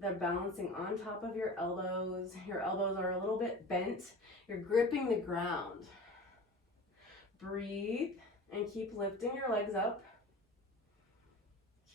They're balancing on top of your elbows. Your elbows are a little bit bent. You're gripping the ground. Breathe and keep lifting your legs up.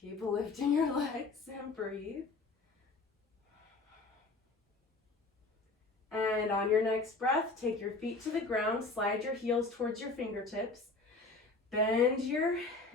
Keep lifting your legs and breathe. And on your next breath, take your feet to the ground, slide your heels towards your fingertips, bend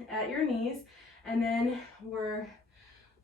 at your knees, and then we're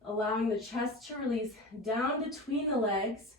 allowing the chest to release down between the legs.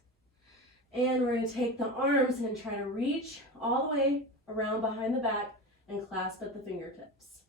And we're going to take the arms and try to reach all the way around behind the back and clasp at the fingertips.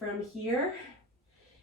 From here,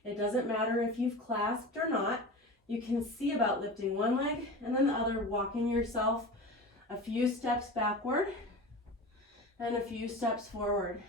it doesn't matter if you've clasped or not. You can see about lifting one leg and then the other, walking yourself a few steps backward and a few steps forward.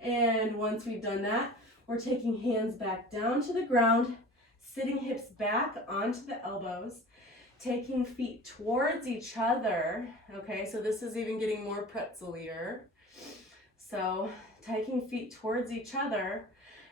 And once we've done that, we're taking hands back down to the ground, sitting hips back onto the elbows, taking feet towards each other. Okay, so this is even getting more pretzelier. So taking feet towards each other.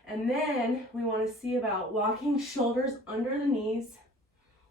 And then we want to see about walking shoulders under the knees.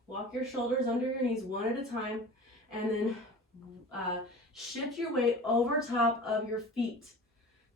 Walk your shoulders under your knees one at a time. And then Shift your weight over top of your feet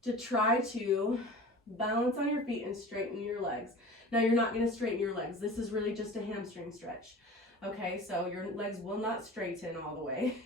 to try to balance on your feet and straighten your legs. Now you're not going to straighten your legs. This is really just a hamstring stretch. Okay, so your legs will not straighten all the way.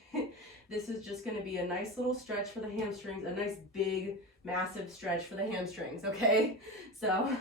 This is just going to be a nice little stretch for the hamstrings, a nice big, massive stretch for the hamstrings, okay? So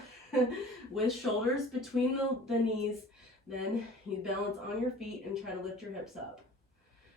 with shoulders between the knees, then you balance on your feet and try to lift your hips up.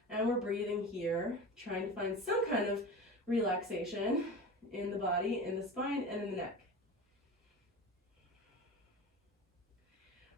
And we're breathing here, trying to find some kind of relaxation in the body, in the spine, and in the neck.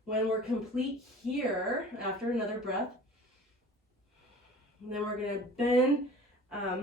When we're complete here, after another breath, then we're going to bend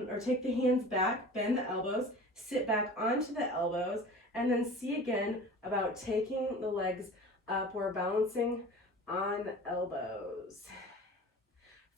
or take the hands back, bend the elbows, sit back onto the elbows, and then see again about taking the legs up. We're balancing on the elbows.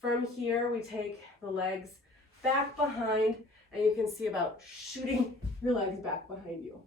From here, we take the legs back behind, and you can see about shooting your legs back behind you.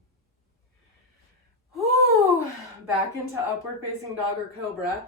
Whew, back into upward facing dog or cobra.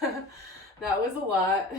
That was a lot.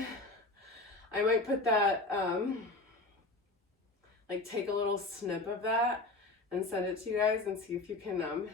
I might put that, like take a little snip of that and send it to you guys and see if you can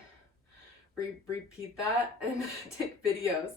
repeat that and take videos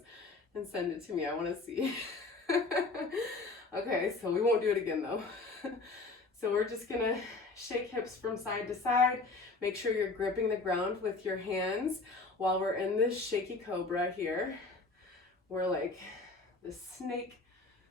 and send it to me. I want to see. Okay, so we won't do it again though. So we're just gonna shake hips from side to side. Make sure you're gripping the ground with your hands while we're in this shaky cobra here. We're like the snake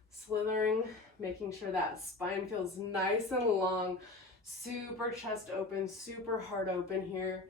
slithering, making sure that spine feels nice and long, super chest open, super heart open here,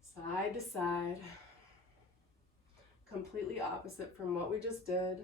side to side. Completely opposite from what we just did.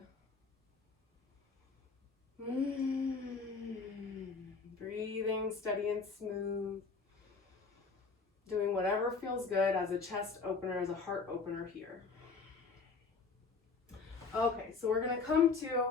Breathing steady and smooth. Doing whatever feels good as a chest opener, as a heart opener here. Okay, so we're gonna come to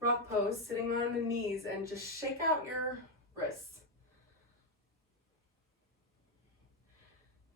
rock pose, sitting on the knees, and just shake out your wrists.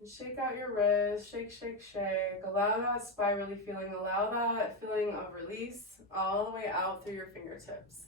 And shake out your wrists, shake, shake, shake. Allow that spirally feeling, allow that feeling of release all the way out through your fingertips.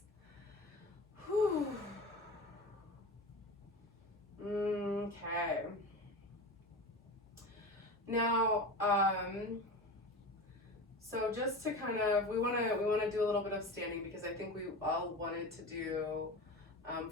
Whew. Okay. Now, so just to kind of, we want to do a little bit of standing because I think we all wanted to do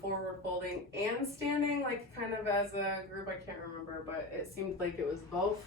forward folding and standing, like kind of as a group. I can't remember, but it seemed like it was both.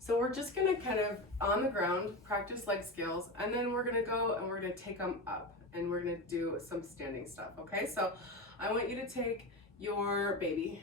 So we're just gonna kind of on the ground practice leg skills, and then we're gonna go and we're gonna take them up and we're gonna do some standing stuff. Okay, so I want you to take your baby,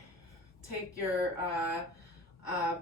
take your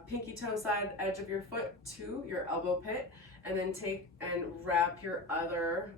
pinky toe side edge of your foot to your elbow pit, and then take and wrap your other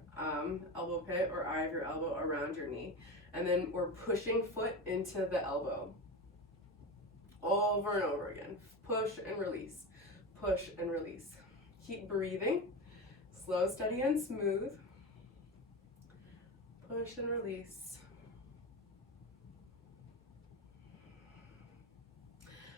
elbow pit or eye of your elbow around your knee. And then we're pushing foot into the elbow. Over and over again. Push and release. Push and release. Keep breathing. Slow, steady, and smooth. Push and release.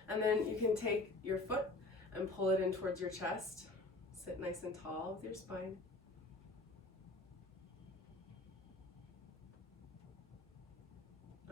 And then you can take your foot and pull it in towards your chest. Sit nice and tall with your spine.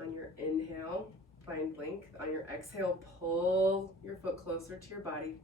On your inhale, find length. On your exhale, pull your foot closer to your body.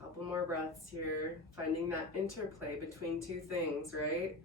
Couple more breaths here, finding that interplay between two things, right?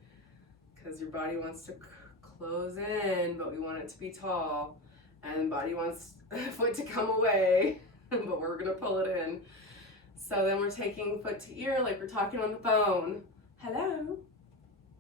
Because your body wants to close in, but we want it to be tall, and the body wants foot to come away, but we're gonna pull it in. So then we're taking foot to ear like we're talking on the phone. Hello?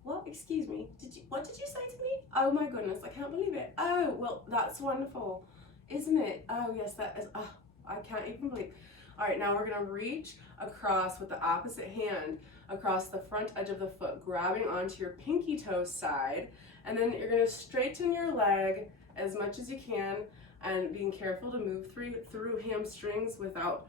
Well, excuse me, what did you say to me? Oh my goodness, I can't believe it. Oh, well, that's wonderful, isn't it? Oh yes, that is, oh, I can't even believe. All right, now we're gonna reach across with the opposite hand across the front edge of the foot, grabbing onto your pinky toe side, and then you're gonna straighten your leg as much as you can and being careful to move through hamstrings without,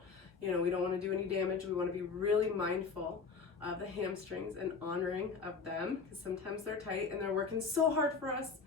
we don't wanna do any damage. We wanna be really mindful of the hamstrings and honoring of them, because sometimes they're tight and they're working so hard for us.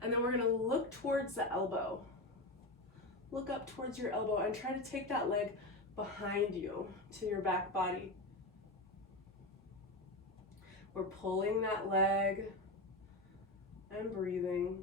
And then we're gonna look towards the elbow. Look up towards your elbow and try to take that leg behind you to your back body. We're pulling that leg and breathing.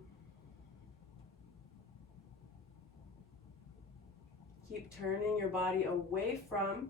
Keep turning your body away from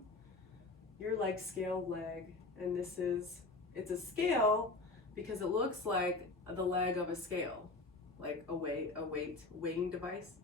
your leg scale leg. And it's a scale because it looks like the leg of a scale, like a weighing device.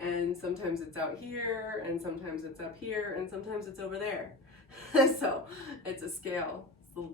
And sometimes it's out here, and sometimes it's up here, and sometimes it's over there. So it's a scale.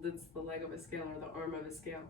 It's the leg of a scale or the arm of a scale.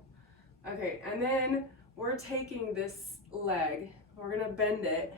Okay, and then we're taking this leg, we're gonna bend it,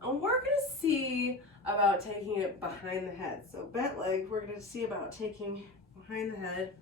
and we're gonna see about taking it behind the head. So bent leg, we're gonna see about taking behind the head.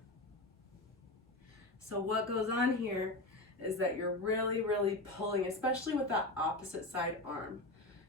So what goes on here is that you're really, really pulling, especially with that opposite side arm.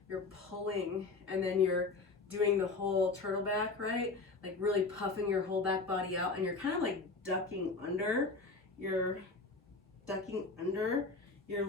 You're pulling, and then you're doing the whole turtle back, right? Like really puffing your whole back body out, and you're kind of like ducking under your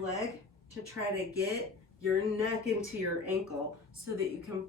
leg to try to get your neck into your ankle so that you can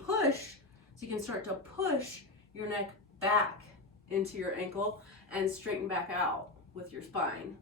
start to push your neck back into your ankle and straighten back out with your spine.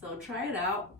So try it out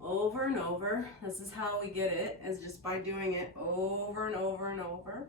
over and over. This is how we get it, is just by doing it over and over and over.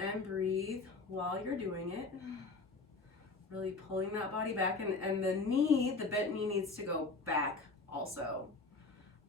And breathe while you're doing it. Really pulling that body back, and the bent knee needs to go back also.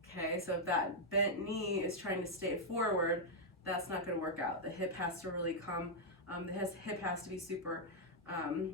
Okay, so if that bent knee is trying to stay forward, that's not going to work out. The hip has to really come, the hip has to be super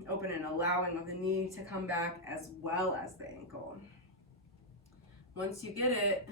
open and allowing of the knee to come back as well as the ankle. Once you get it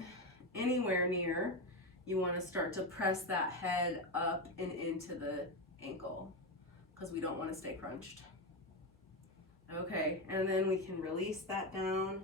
anywhere near, you want to start to press that head up and into the ankle because we don't want to stay crunched. Okay, and then we can release that down.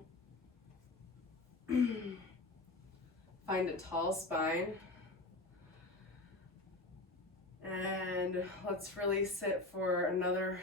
Find a tall spine. And let's really sit for another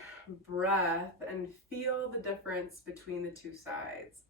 breath and feel the difference between the two sides.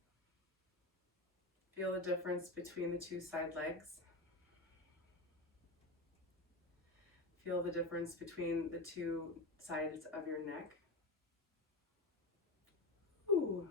Feel the difference between the two side legs. Feel the difference between the two sides of your neck. Ooh.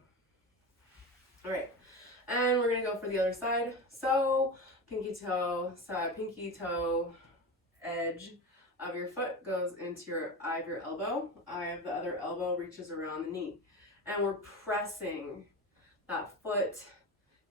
All right, and we're gonna go for the other side. So pinky toe edge of your foot goes into your eye of your elbow. Eye of the other elbow reaches around the knee. And we're pressing that foot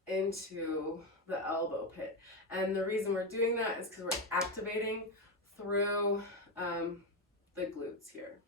into the elbow pit. And the reason we're doing that is because we're activating through the glutes here.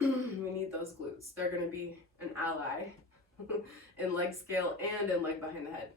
We need those glutes. They're going to be an ally in leg scale and in leg behind the head.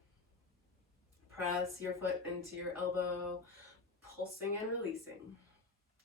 Press your foot into your elbow, pulsing and releasing.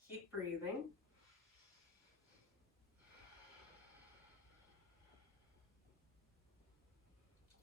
Keep breathing.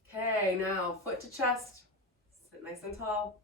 Okay, now foot to chest. Sit nice and tall.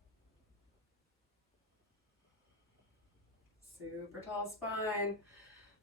Super tall spine.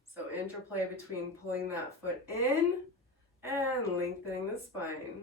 So interplay between pulling that foot in and lengthening the spine.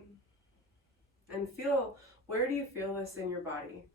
And feel, where do you feel this in your body?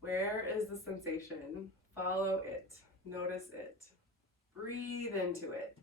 Where is the sensation? Follow it. Notice it. Breathe into it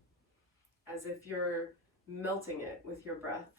as if you're melting it with your breath.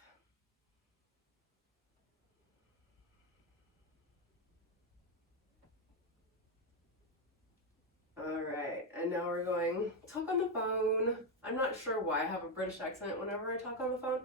All right, and now we're going talk on the phone. I'm not sure why I have a British accent whenever I talk on the phone.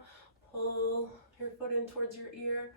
Pull your foot in towards your ear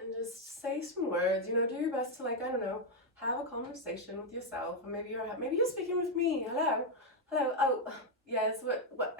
and just say some words. You know, do your best to, like, I don't know, have a conversation with yourself, or maybe you're speaking with me. Hello. Oh, yes. What?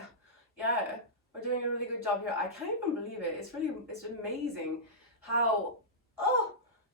Yeah, we're doing a really good job here. I can't even believe it. It's amazing how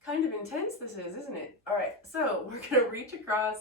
kind of intense this is, isn't it? All right, so we're gonna reach across.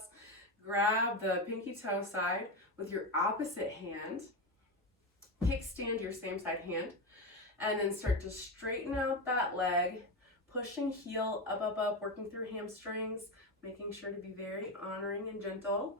Grab the pinky toe side with your opposite hand. Kickstand your same side hand. And then start to straighten out that leg. Pushing heel up, working through hamstrings. Making sure to be very honoring and gentle.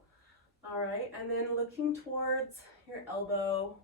All right, and then looking towards your elbow.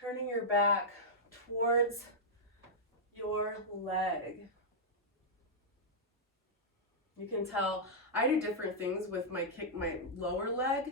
Turning your back towards your leg. You can tell I do different things with my lower leg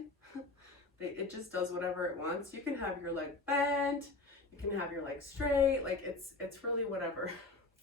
It just does whatever it wants. You can have your leg bent, you can have your leg straight, like it's really whatever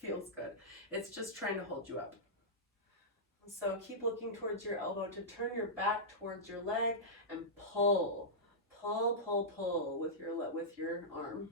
feels good. It's just trying to hold you up. So keep looking towards your elbow to turn your back towards your leg and pull, pull, pull, pull with your arm.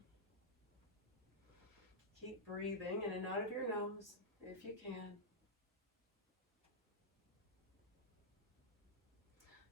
Keep breathing in and out of your nose if you can.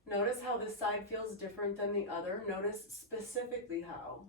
Notice how this side feels different than the other. Notice specifically how.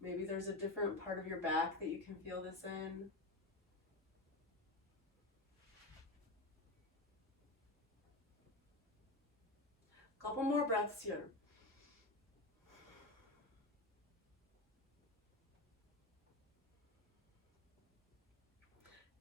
Maybe there's a different part of your back that you can feel this in. Couple more breaths here.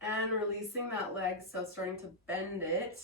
And releasing that leg, so starting to bend it.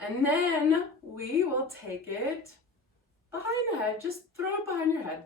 And then we will take it behind the head. Just throw it behind your head.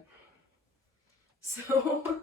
So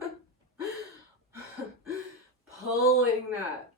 pulling that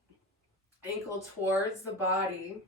ankle towards the body,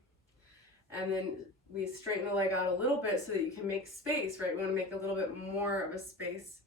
and then we straighten the leg out a little bit so that you can make space, right? We want to make a little bit more of a space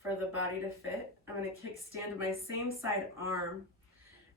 for the body to fit. I'm going to kickstand my same side arm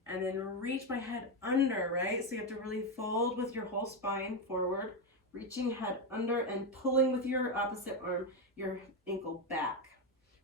and then reach my head under, right? So you have to really fold with your whole spine forward, reaching head under and pulling with your opposite arm, your ankle back.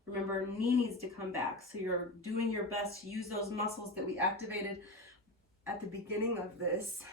Remember, knee needs to come back. So you're doing your best to use those muscles that we activated at the beginning of this.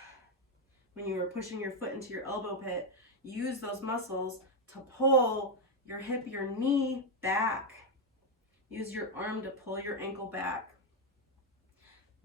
When you were pushing your foot into your elbow pit, use those muscles to pull your hip, your knee back. Use your arm to pull your ankle back.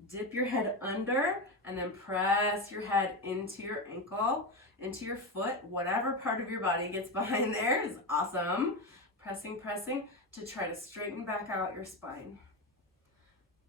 Dip your head under and then press your head into your ankle, into your foot. Whatever part of your body gets behind there is awesome. Pressing, pressing to try to straighten back out your spine.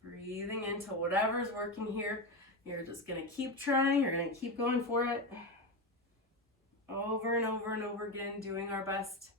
Breathing into whatever's working here. You're just going to keep trying. You're going to keep going for it. Over and over and over again, doing our best.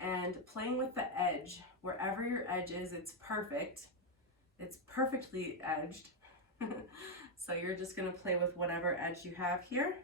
And playing with the edge. Wherever your edge is, it's perfect. It's perfectly edged. So you're just going to play with whatever edge you have here.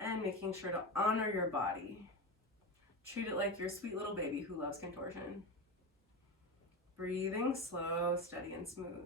And making sure to honor your body. Treat it like your sweet little baby who loves contortion. Breathing slow, steady, and smooth.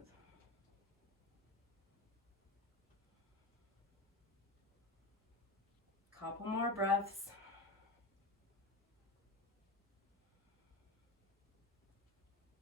Couple more breaths.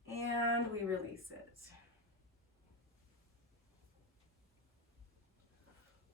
And we release it.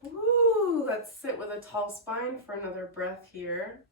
Woo! Let's sit with a tall spine for another breath here.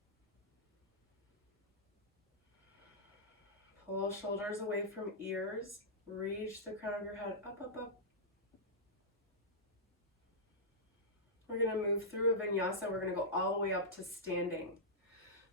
Pull shoulders away from ears. Reach the crown of your head up, up, up. We're going to move through a vinyasa. We're going to go all the way up to standing.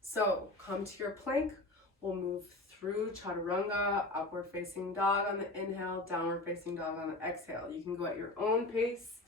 So come to your plank. We'll move through chaturanga, upward facing dog on the inhale, downward facing dog on the exhale. You can go at your own pace.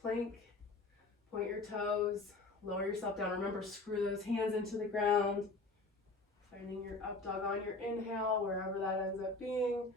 Plank, point your toes, lower yourself down. Remember, screw those hands into the ground. Finding your up dog on your inhale, wherever that ends up being.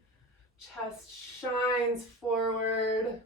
Chest shines forward.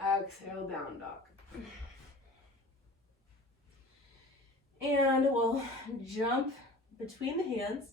Exhale, down dog. And we'll jump between the hands.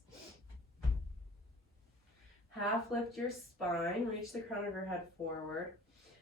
Half lift your spine, reach the crown of your head forward,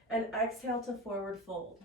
and exhale to forward fold.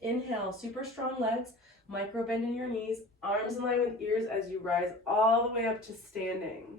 Inhale, super strong legs, micro bend in your knees, arms in line with ears as you rise all the way up to standing.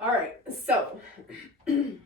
All right, so we're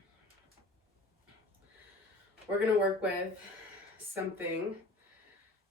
gonna work with something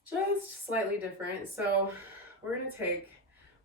just slightly different. So we're gonna take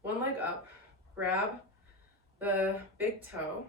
one leg up, grab the big toe,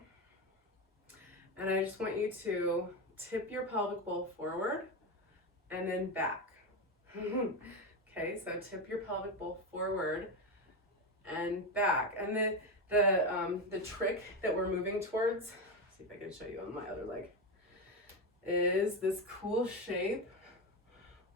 and I just want you to tip your pelvic bowl forward and then back. Okay, so tip your pelvic bowl forward and back. And the trick that we're moving towards, see if I can show you on my other leg, is this cool shape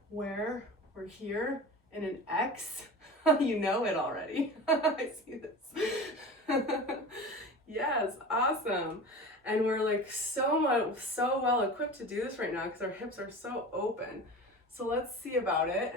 where we're here in an X. You know it already. I see this. Yes, awesome. And we're like so well equipped to do this right now because our hips are so open. So let's see about it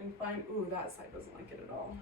and find, ooh, that side doesn't like it at all.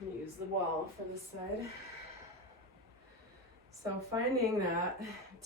I'm gonna use the wall for this side. So finding that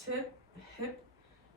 hip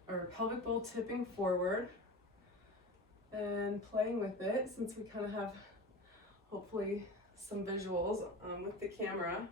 or pelvic bowl tipping forward and playing with it, since we kind of have hopefully some visuals with the camera.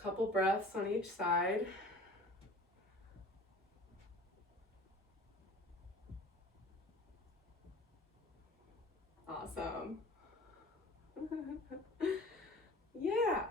Couple breaths on each side. Awesome. Yeah.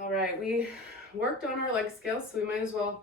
All right, we worked on our leg scale, so we might as well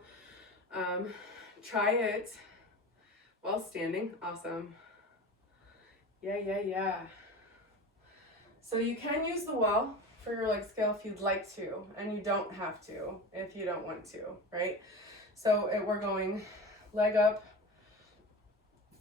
try it while standing. Awesome. Yeah. So you can use the wall for your leg scale if you'd like to, and you don't have to if you don't want to, right? So we're going leg up,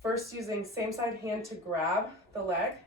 first using same side hand to grab the leg,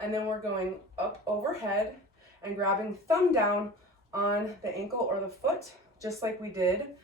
and then we're going up overhead and grabbing thumb down on the ankle or the foot, just like we did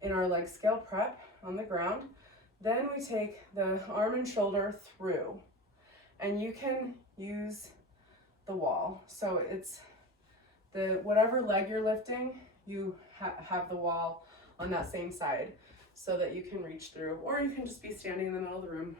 in our leg scale prep on the ground. Then we take the arm and shoulder through, and you can use the wall. So it's the whatever leg you're lifting, you have the wall on that same side so that you can reach through, or you can just be standing in the middle of the room.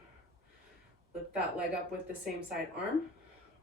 Lift that leg up with the same side arm,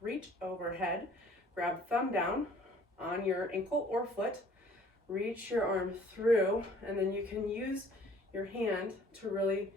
reach overhead, grab thumb down on your ankle or foot, reach your arm through, and then you can use your hand to really,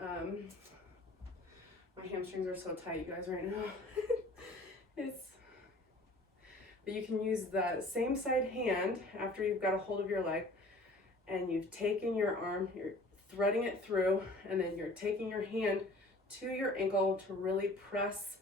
my hamstrings are so tight, you guys, right now. But you can use the same side hand after you've got a hold of your leg and you've taken your arm, you're threading it through, and then you're taking your hand to your ankle to really press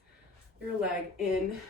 your leg in.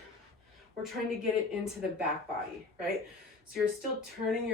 We're trying to get it into the back body, right? So you're still turning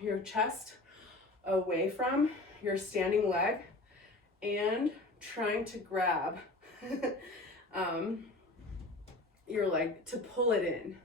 your chest away from your standing leg and trying to grab your leg to pull it in.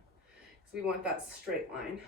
So we want that straight line,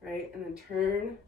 right? And then turn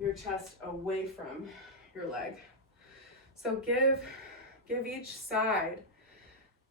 your chest away from your leg. So give each side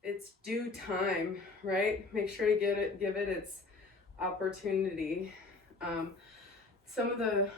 its due time, right? Make sure to give it its opportunity. Some of the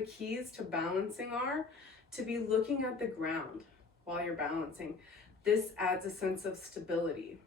keys to balancing are to be looking at the ground while you're balancing. This adds a sense of stability.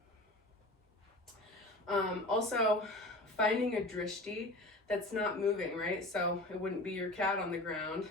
Also, finding a drishti that's not moving, right? So it wouldn't be your cat on the ground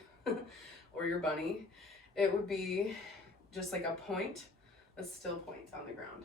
or your bunny. It would be just like a still point on the ground.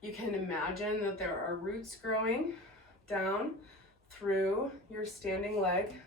You can imagine that there are roots growing down through your standing leg.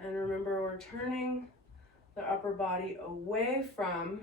And remember, we're turning the upper body away from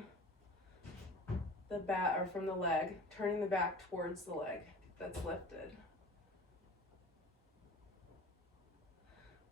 the back or from the leg, turning the back towards the leg that's lifted.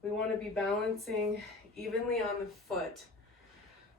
We want to be balancing evenly on the foot.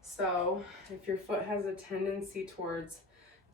So if your foot has a tendency towards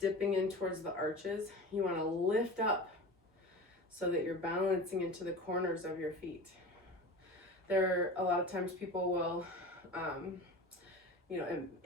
dipping in towards the arches, you want to lift up so that you're balancing into the corners of your feet. There are a lot of times people will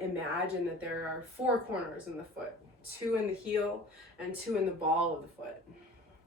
imagine that there are 4 corners in the foot, 2 in the heel and 2 in the ball of the foot.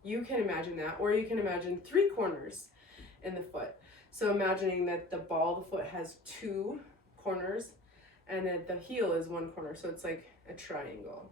You can imagine that, or you can imagine 3 corners in the foot. So imagining that the ball of the foot has 2 corners and that the heel is 1 corner. So it's like a triangle.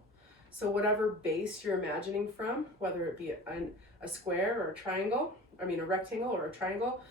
So whatever base you're imagining from, whether it be a square or a rectangle or a triangle,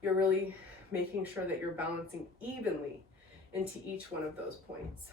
you're really making sure that you're balancing evenly into each one of those points.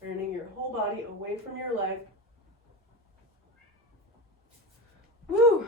Turning your whole body away from your leg. Woo!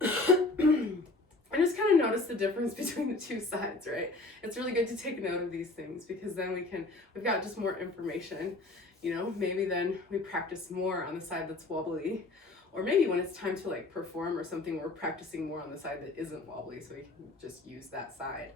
I just kind of noticed the difference between the 2 sides, right? It's really good to take note of these things because then we've got just more information, maybe then we practice more on the side that's wobbly, or maybe when it's time to like perform or something, we're practicing more on the side that isn't wobbly, so you can just use that side.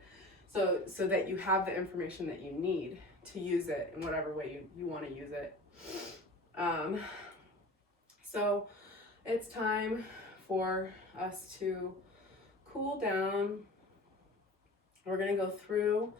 So that you have the information that you need to use it in whatever way you want to use it. So it's time for us to cool down. We're gonna go through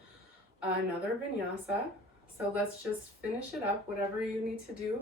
another vinyasa. So let's just finish it up, whatever you need to do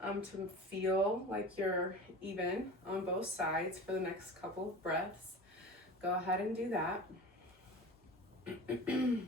to feel like you're even on both sides for the next couple of breaths. Go ahead and do that. And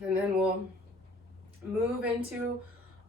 then we'll move into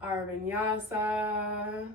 our vinyasa.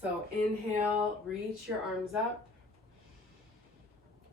So inhale, reach your arms up.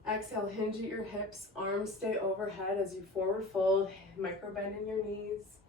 Exhale, hinge at your hips, arms stay overhead as you forward fold, micro bend in your knees.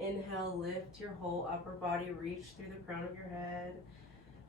Inhale, lift your whole upper body, reach through the crown of your head.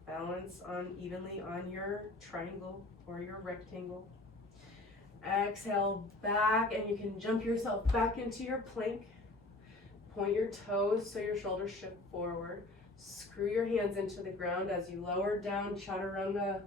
Balance on evenly on your triangle or your rectangle. Exhale, back, and you can jump yourself back into your plank. Point your toes so your shoulders shift forward. Screw your hands into the ground as you lower down, chaturanga.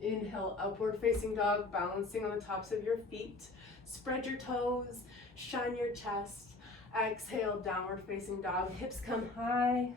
Inhale, upward facing dog, balancing on the tops of your feet. Spread your toes, shine your chest. Exhale, downward facing dog, hips come high.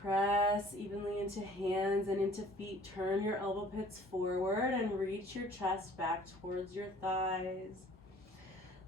Press evenly into hands and into feet. Turn your elbow pits forward and reach your chest back towards your thighs.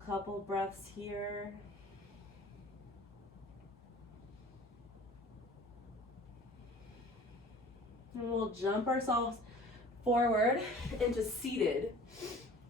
Couple breaths here. And we'll jump ourselves forward into seated.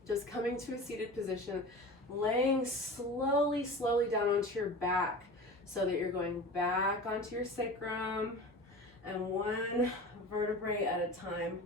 Just coming to a seated position, laying slowly down onto your back so that you're going back onto your sacrum and one vertebrae at a time,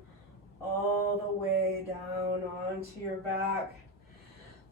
all the way down onto your back.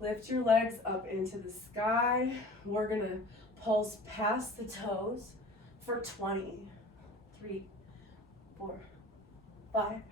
Lift your legs up into the sky. We're gonna pulse past the toes for 20. 3, 4, 5,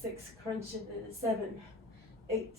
6, crunch it, 7, 8,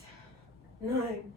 9,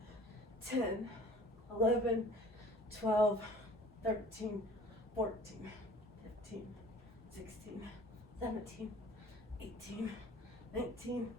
10, 11, 12, 13, 14, 15, 16, 17, 18, 19,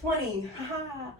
20. Haha.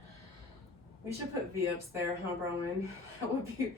We should put V-ups there, huh, Bronwyn? That would be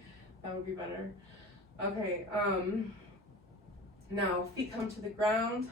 better. Okay, now feet come to the ground.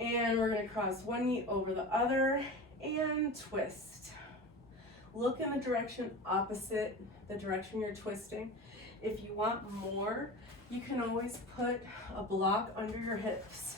And we're gonna cross one knee over the other and twist. Look in the direction opposite the direction you're twisting. If you want more, you can always put a block under your hips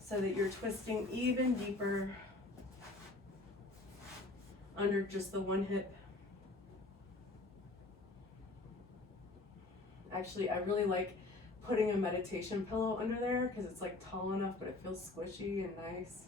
so that you're twisting even deeper under just the one hip. Actually, I really like putting a meditation pillow under there because it's like tall enough, but it feels squishy and nice.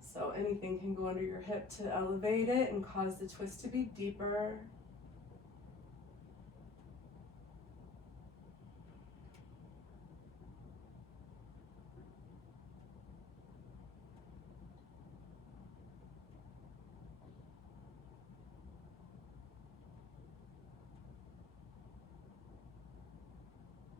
So anything can go under your hip to elevate it and cause the twist to be deeper.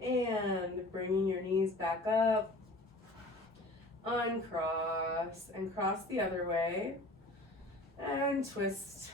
And bringing your knees back up, uncross and cross the other way and twist.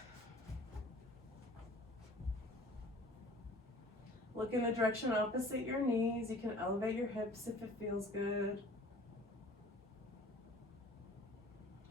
Look in the direction opposite your knees. You can elevate your hips if it feels good.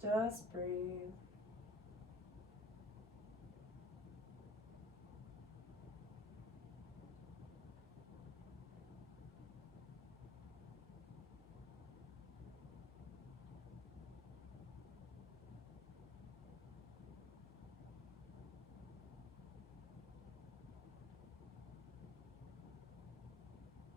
Just breathe.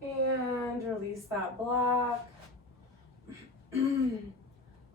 And release that block.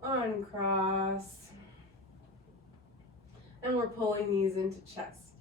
uncross. And we're pulling knees into chest.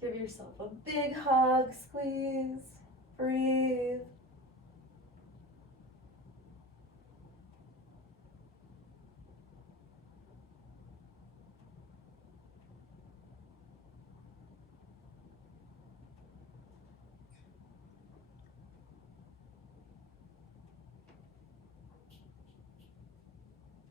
Give yourself a big hug, squeeze, breathe.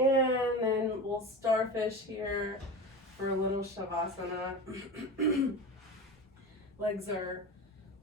And then we'll starfish here for a little shavasana. Legs are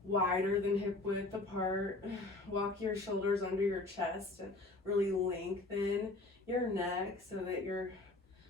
wider than hip width apart. Walk your shoulders under your chest and really lengthen your neck so that your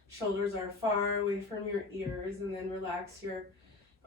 shoulders are far away from your ears, and then relax your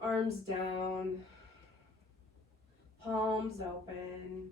arms down, palms open.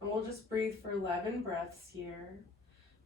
And we'll just breathe for 11 breaths here.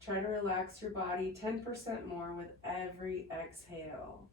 Try to relax your body 10% more with every exhale.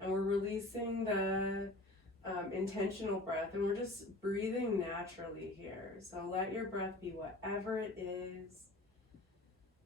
And we're releasing the intentional breath, and we're just breathing naturally here. So let your breath be whatever it is,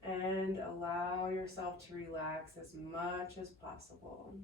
and allow yourself to relax as much as possible.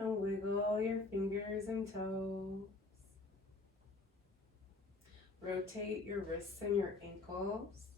And wiggle your fingers and toes. Rotate your wrists and your ankles.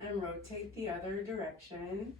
And rotate the other direction.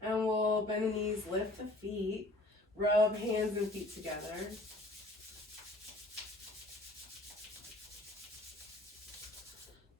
And we'll bend the knees, lift the feet, rub hands and feet together.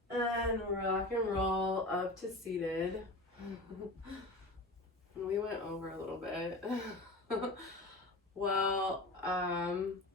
And rock and roll up to seated. We went over a little bit. Well,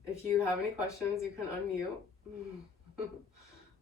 if you have any questions, you can unmute.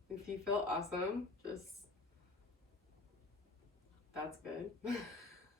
If you feel awesome, that's good.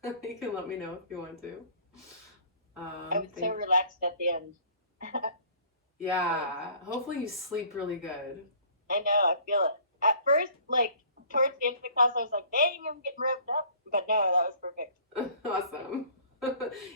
You can let me know if you want to. I was so relaxed at the end. Yeah, hopefully you sleep really good. I know, I feel it. At first, like, towards the end of the class, I was like, dang, I'm getting revved up. But no, that was perfect. Awesome.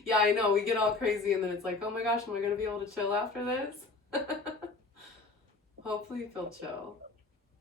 Yeah, I know, we get all crazy and then it's like, oh my gosh, am I going to be able to chill after this? Hopefully you feel chill.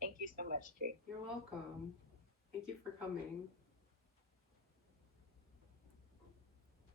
Thank you so much, Tree. You're welcome. Thank you for coming.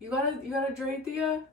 You got a drink, Thea?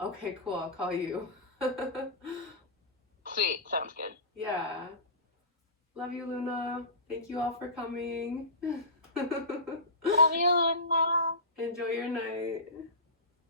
Okay, cool. I'll call you. Sweet, sounds good. Yeah. Love you, Luna. Thank you all for coming. Love you, Luna. Enjoy your night.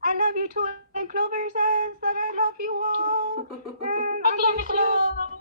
I love you too. And Clover says that I love you all. I love you, Clover.